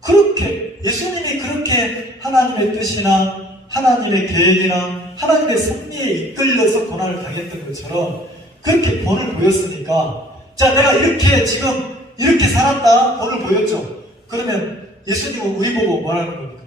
그렇게 예수님이 그렇게 하나님의 뜻이나 하나님의 계획이나 하나님의 섭리에 이끌려서 고난을 당했던 것처럼 그렇게 본을 보였으니까 자, 내가 이렇게 지금 이렇게 살았다 본을 보였죠. 그러면 예수님은 우리 보고 뭐라는 겁니까?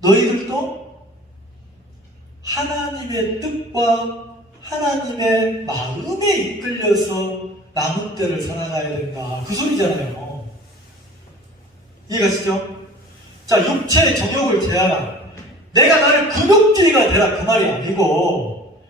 너희들도 하나님의 뜻과 하나님의 마음에 이끌려서 남은 때를 살아가야 된다. 그 소리잖아요. 이해가시죠? 자, 육체의 정욕을 제하라. 내가 나를 근육주의가 되라 그 말이 아니고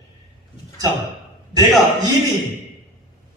자, 내가 이미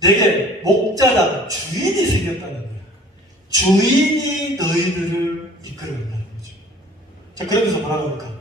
내게 목자다, 주인이 생겼다는 거예요. 주인이 너희들을 이끌어간다는 거죠. 자, 그러면서 뭐라고 합니까?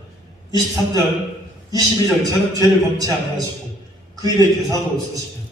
23절, 22절, 저는 죄를 범치 아니하시고 그 입에 교사도 없으시면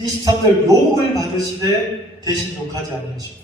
23절, 욕을 받으시되 대신 욕하지 아니하시고.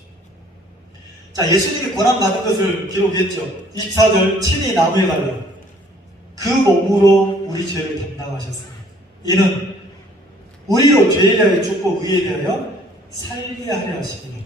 자, 예수님이 고난받은 것을 기록했죠. 24절, 친히 나무에 달려 그 몸으로 우리 죄를 담당하셨습니다. 이는 우리로 죄에 대하여 죽고 의에 대하여 살게 하려 하십니다.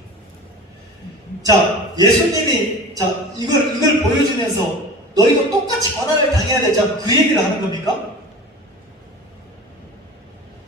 자, 예수님이 이걸 보여주면서 너희도 똑같이 고난을 당해야 되잖아, 그 얘기를 하는 겁니까?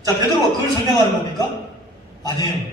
자, 베드로가 그걸 설명하는 겁니까? 아니에요.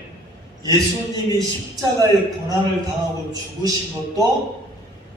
예수님이 십자가의 고난을 당하고 죽으신 것도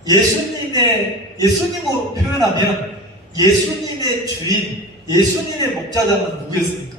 예수님으로 표현하면 예수님의 주인, 예수님의 목자자는 누구였습니까?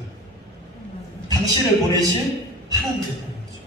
당신을 보내신 하나님이었던 거죠.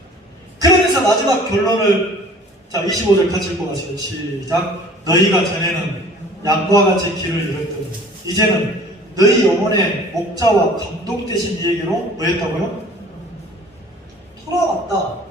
그러면서 마지막 결론을, 자, 25절 같이 읽고 가시죠. 시작. 너희가 전에는 양과 같이 길을 잃었더니 이제는 너희 영혼의 목자와 감독 되신 이에게로 뭐였다고요? 돌아왔다.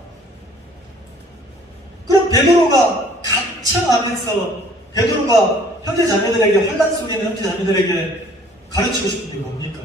그럼 베드로가 간청하면서 베드로가 형제 자매들에게, 환난 속에 있는 형제 자매들에게 가르치고 싶은 게 뭡니까?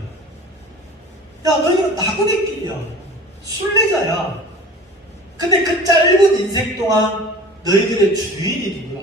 야, 너희는 나그네끼리야, 순례자야. 근데 그 짧은 인생 동안 너희들의 주인이 누구야?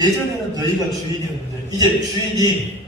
예전에는 너희가 주인이었는데 이제 주인이,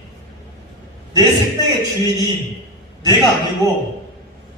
내 생명의 주인이 내가 아니고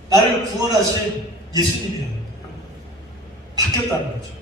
나를 구원하신 예수님이라는 거예요. 바뀌었다는 거죠.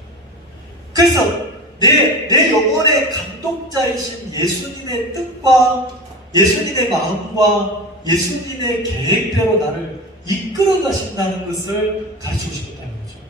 그래서 내 영혼의 감독자이신 예수님의 뜻과 예수님의 마음과 예수님의 계획대로 나를 이끌어 가신다는 것을 가르치고 싶었다는 거죠.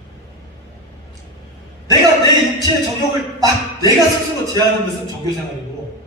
내가 내 육체의 정욕을 막 내가 스스로 제하는 것은 종교생활이고,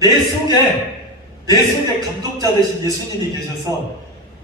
내 속에 감독자 되신 예수님이 계셔서,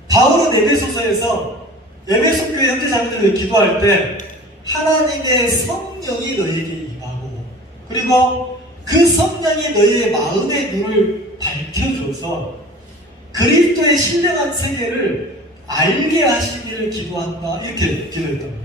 바울은 에베소서에서 에베소 교회 형제자매들을 기도할 때 하나님의 성령이 너희에게 임하고, 그리고 그 성령이 너희의 마음의 눈을 밝혀줘서 그리스도의 신령한 세계를 알게 하시기를 기도한다, 이렇게 기도했던 거예요.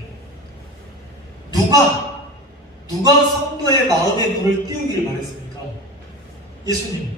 누가 성도의 마음의 눈을 띄우기를 바랬습니까? 예수님.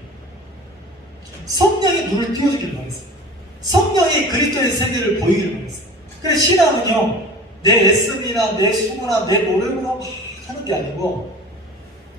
성령이 눈을 띄워주기를 바랬어요. 성령이 그리스도의 세계를 보이기를 바랬어요. 그래서 신앙은요, 내 애씀이나 내 수고나 내 노력으로 막 하는 게 아니고,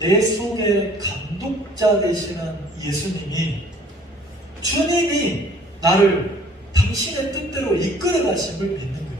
내 속에 감독자 되시는 예수님이, 주님이 나를 당신의 뜻대로 이끌어 가심을 믿는 거예요.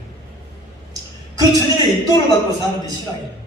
그 주님의 인도를 받고 사는 게 신앙이에요.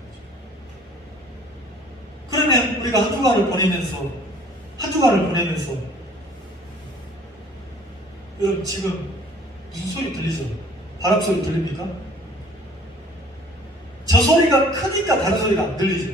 그러면 우리가 한 주간을 보내면서 여러분, 지금 무슨 소리 들리죠? 바람 소리 들립니까? 저 소리가 크니까 다른 소리가 안 들리죠.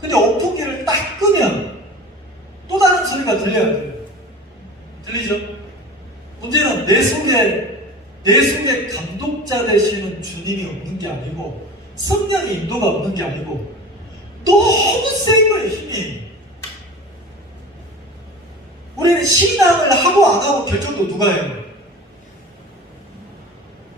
근데 오프기를 딱 끄면 또 다른 소리가 들려야 돼요. 들리죠? 문제는 내 속에 감독자 되시는 주님이 없는 게 아니고, 성령의 인도가 없는 게 아니고, 너무 센 거예요, 힘이. 우리는 신앙을 하고 안 하고 결정도 누가 해요?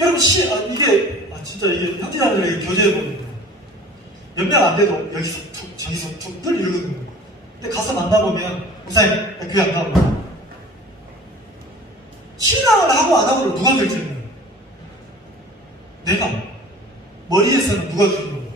여러분, 진짜 이게 형제자매들에게 교제해보는 거예요. 몇 명 안 돼도 여기서 툭, 저기서 툭, 늘 이러는 거예요. 근데 가서 만나보면, 목사님, 나 교회 안 가고. 신앙을 하고 안 하고를 누가 결정해요? 내가. 머리에서는 누가 주인공이에요?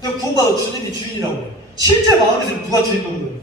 내가 구원받아 주님이 주인이라고 해요. 실제 마음에서는 누가 주인공이에요?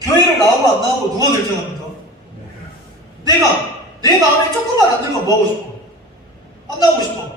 교회를 나오고 안 나오고 누가 결정합니까? 내가. 내 마음에 조금만 안 들면 뭐 하고 싶어? 안 나오고 싶어.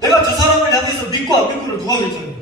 내가 저 사람을 향해서 믿고 안 믿고를 누가 결정해?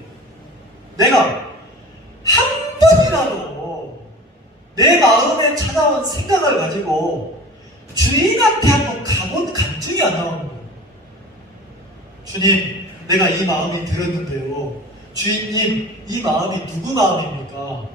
내가. 한 번이라도 내 마음에 찾아온 생각을 가지고 주인한테 한번 가본 간증이 안 나오는 거예요. 주님, 내가 이 마음이 들었는데요. 주인님, 이 마음이 누구 마음입니까?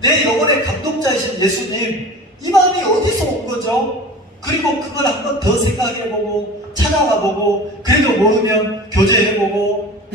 내 영혼의 감독자이신 예수님, 이 마음이 어디서 온 거죠? 그리고 그걸 한번 더 생각해보고 찾아가보고, 그래도 모르면 교제해보고,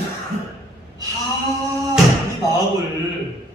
이 마음을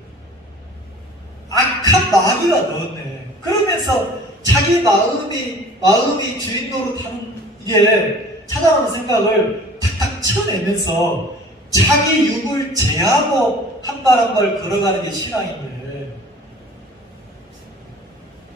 악한 마귀가 넣었네. 그러면서 자기 마음이 주인 노릇하는 이게 찾아오는 생각을 탁탁 쳐내면서 자기 육을 제하고 한 발 한 발 걸어가는 게 신앙인데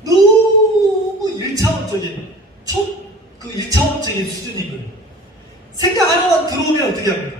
너무 1차원적인 그 1차원적인 수준인 거예요. 생각 하나만 들어오면 어떻게 합니까?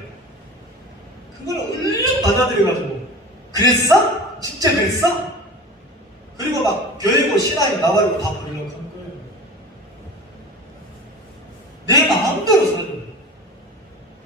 그걸 얼른 받아들여가지고 그랬어? 진짜 그랬어? 그리고 막 교회고 신앙이 나와요 다 버리려고 하는 거예요. 내 마음대로 살려요.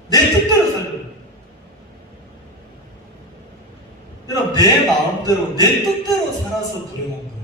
내 뜻대로 살려요. 여러분 내 마음대로 내 뜻대로 살아서 불행한 거예요.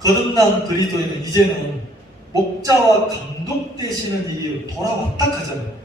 거듭난 그리스도인은 이제는 목자와 감독 되시는 일이 돌아왔다 하잖아요.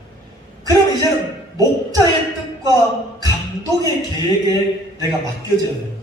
그럼 이제는 목자의 뜻과 감독의 계획에 내가 맡겨져야 돼요.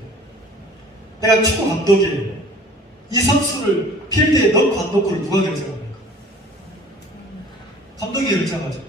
내가 축구 감독이에요. 이 선수를 필드에 넣고 안 넣고를 누가 결정합니까? 감독이 결정하죠.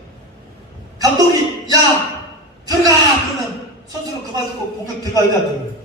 감독이 야 들어가! 그러면 선수는 그만 두고 공격 들어가야 돼 안 들어가요?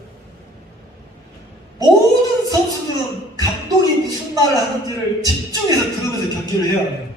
모든 선수들은 감독이 무슨 말을 하는지를 집중해서 들으면서 경기를 해야 해요.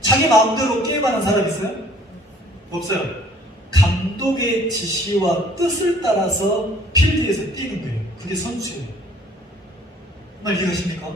자기 마음대로 게임하는 사람 있어요? 없어요. 감독의 지시와 뜻을 따라서 필드에서 뛰는 거예요. 그게 선수예요. 정말 이해하십니까?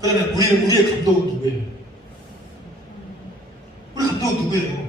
그러면 우리의 감독은 누구예요? 우리 감독은 누구예요?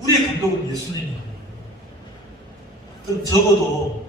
우리의 감독은 예수님이에요. 그럼 적어도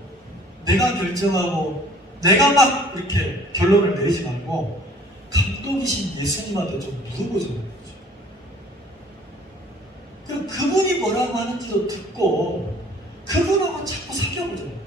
내가 결정하고 내가 막 이렇게 결론을 내리지 말고 감독이신 예수님한테 좀 물어보자는 거죠. 그럼 그분이 뭐라고 하는지도 듣고 그분하고 자꾸 사귀어보자는 거죠.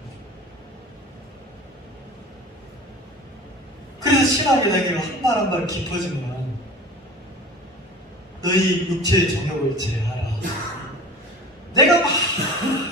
그래서 신앙의 단계가 한 발 한 발 깊어지면 너희 육체의 정욕을 제하라. 내가 막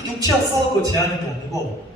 육체와 싸우고 제하는 게 아니고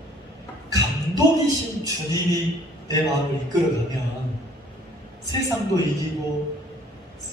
감독이신 주님이 내 마음을 이끌어가면 세상도 이기고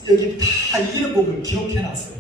여기 다 이기는 법을 기록해놨어요.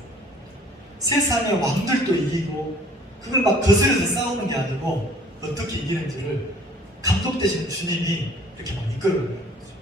세상의 왕들도 이기고 그걸 막 거슬려서 싸우는 게 아니고 어떻게 이기는지를 감독 되신 주님이 이렇게 막 이끌어가는 거죠.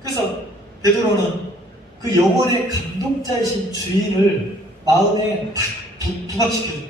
그래서 베드로는 그 영혼의 감독자이신 주인을 마음에 딱 부각시켜줘요.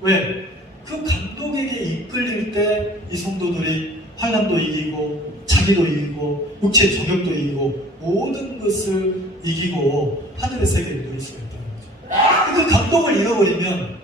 왜? 그 감독에게 이끌릴 때 이 성도들이 환난도 이기고 자기도 이기고 육체의 정욕도 이기고 모든 것을 이기고 하늘의 세계를 누릴 수가 있다는 거죠. 그 감독을 잃어버리면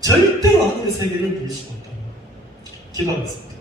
절대로 하늘의 세계를 누릴 수가 없다는 거죠. 기도하겠습니다.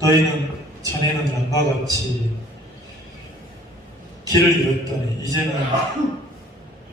너희는 전에는 양과 같이 길을 잃었더니 이제는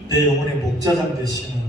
내 영혼의 목자장 되시는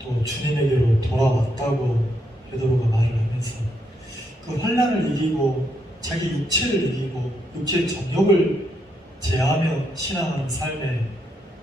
또 주님에게로 돌아왔다고 베드로가 말을 하면서 그 환난을 이기고 자기 육체를 이기고 육체의 정욕을 제하며 신앙하는 삶의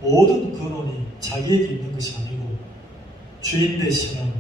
모든 근원이 자기에게 있는 것이 아니고 주인 되시는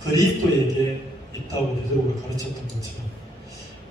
그리스도에게 있다고 베드로가 가르쳤던 것처럼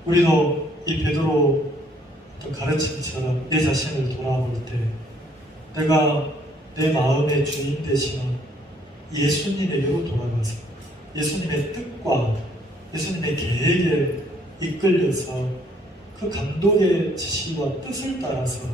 우리도 이 베드로 어떤 가르침처럼 내 자신을 돌아볼 때 내가 내 마음의 주인 되시는 예수님에게로 돌아가서 예수님의 뜻과 예수님의 계획에 이끌려서 그 감독의 지시와 뜻을 따라서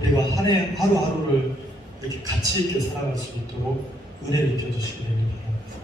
우리가 한 해 하루하루를 이렇게 가치 있게 살아갈 수 있도록 은혜를 입혀주시기 되길 바랍니다.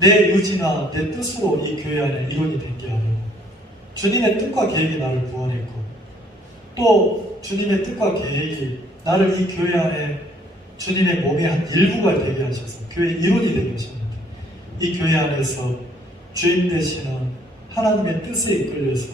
내 의지나 내 뜻으로 이 교회 안에 일원이 된 게 아니고 주님의 뜻과 계획이 나를 구원했고 또 주님의 뜻과 계획이 나를 이 교회 안에 주님의 몸의 한 일부가 되게 하셔서 교회의 일원이 되게 하셨는데 이 교회 안에서 주인 되시는 하나님의 뜻에 이끌려서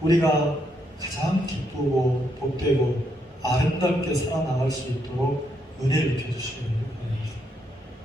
우리가 가장 기쁘고 복되고 아름답게 살아나갈 수 있도록 은혜를 입혀주시기 바랍니다.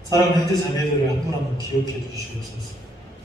사랑하는 형제 자매들을 한 분 한 분 기억해 주시옵소서.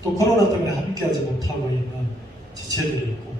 또 코로나 때문에 함께하지 못하고 있는 지체들이 있고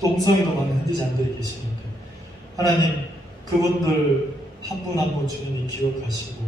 또 홍성에도 많은 형제 자매들이 계시는데 하나님 그분들 한 분 한 분 주님이 기억하시고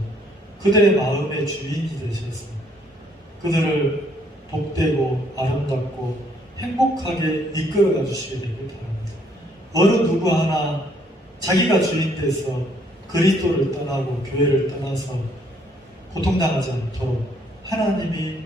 그들의 마음의 주인이 되셔서 그들을 복되고 아름답고 행복하게 이끌어가 주시게 되길 바랍니다. 어느 누구 하나 자기가 주인 돼서 그리스도를 떠나고 교회를 떠나서 고통당하지 않도록 하나님이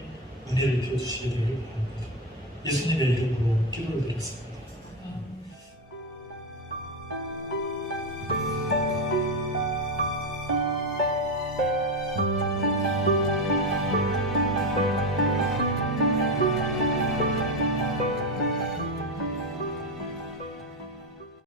은혜를 비워주시게 되기를 바랍니다. 예수님의 이름으로 기도를 드렸습니다.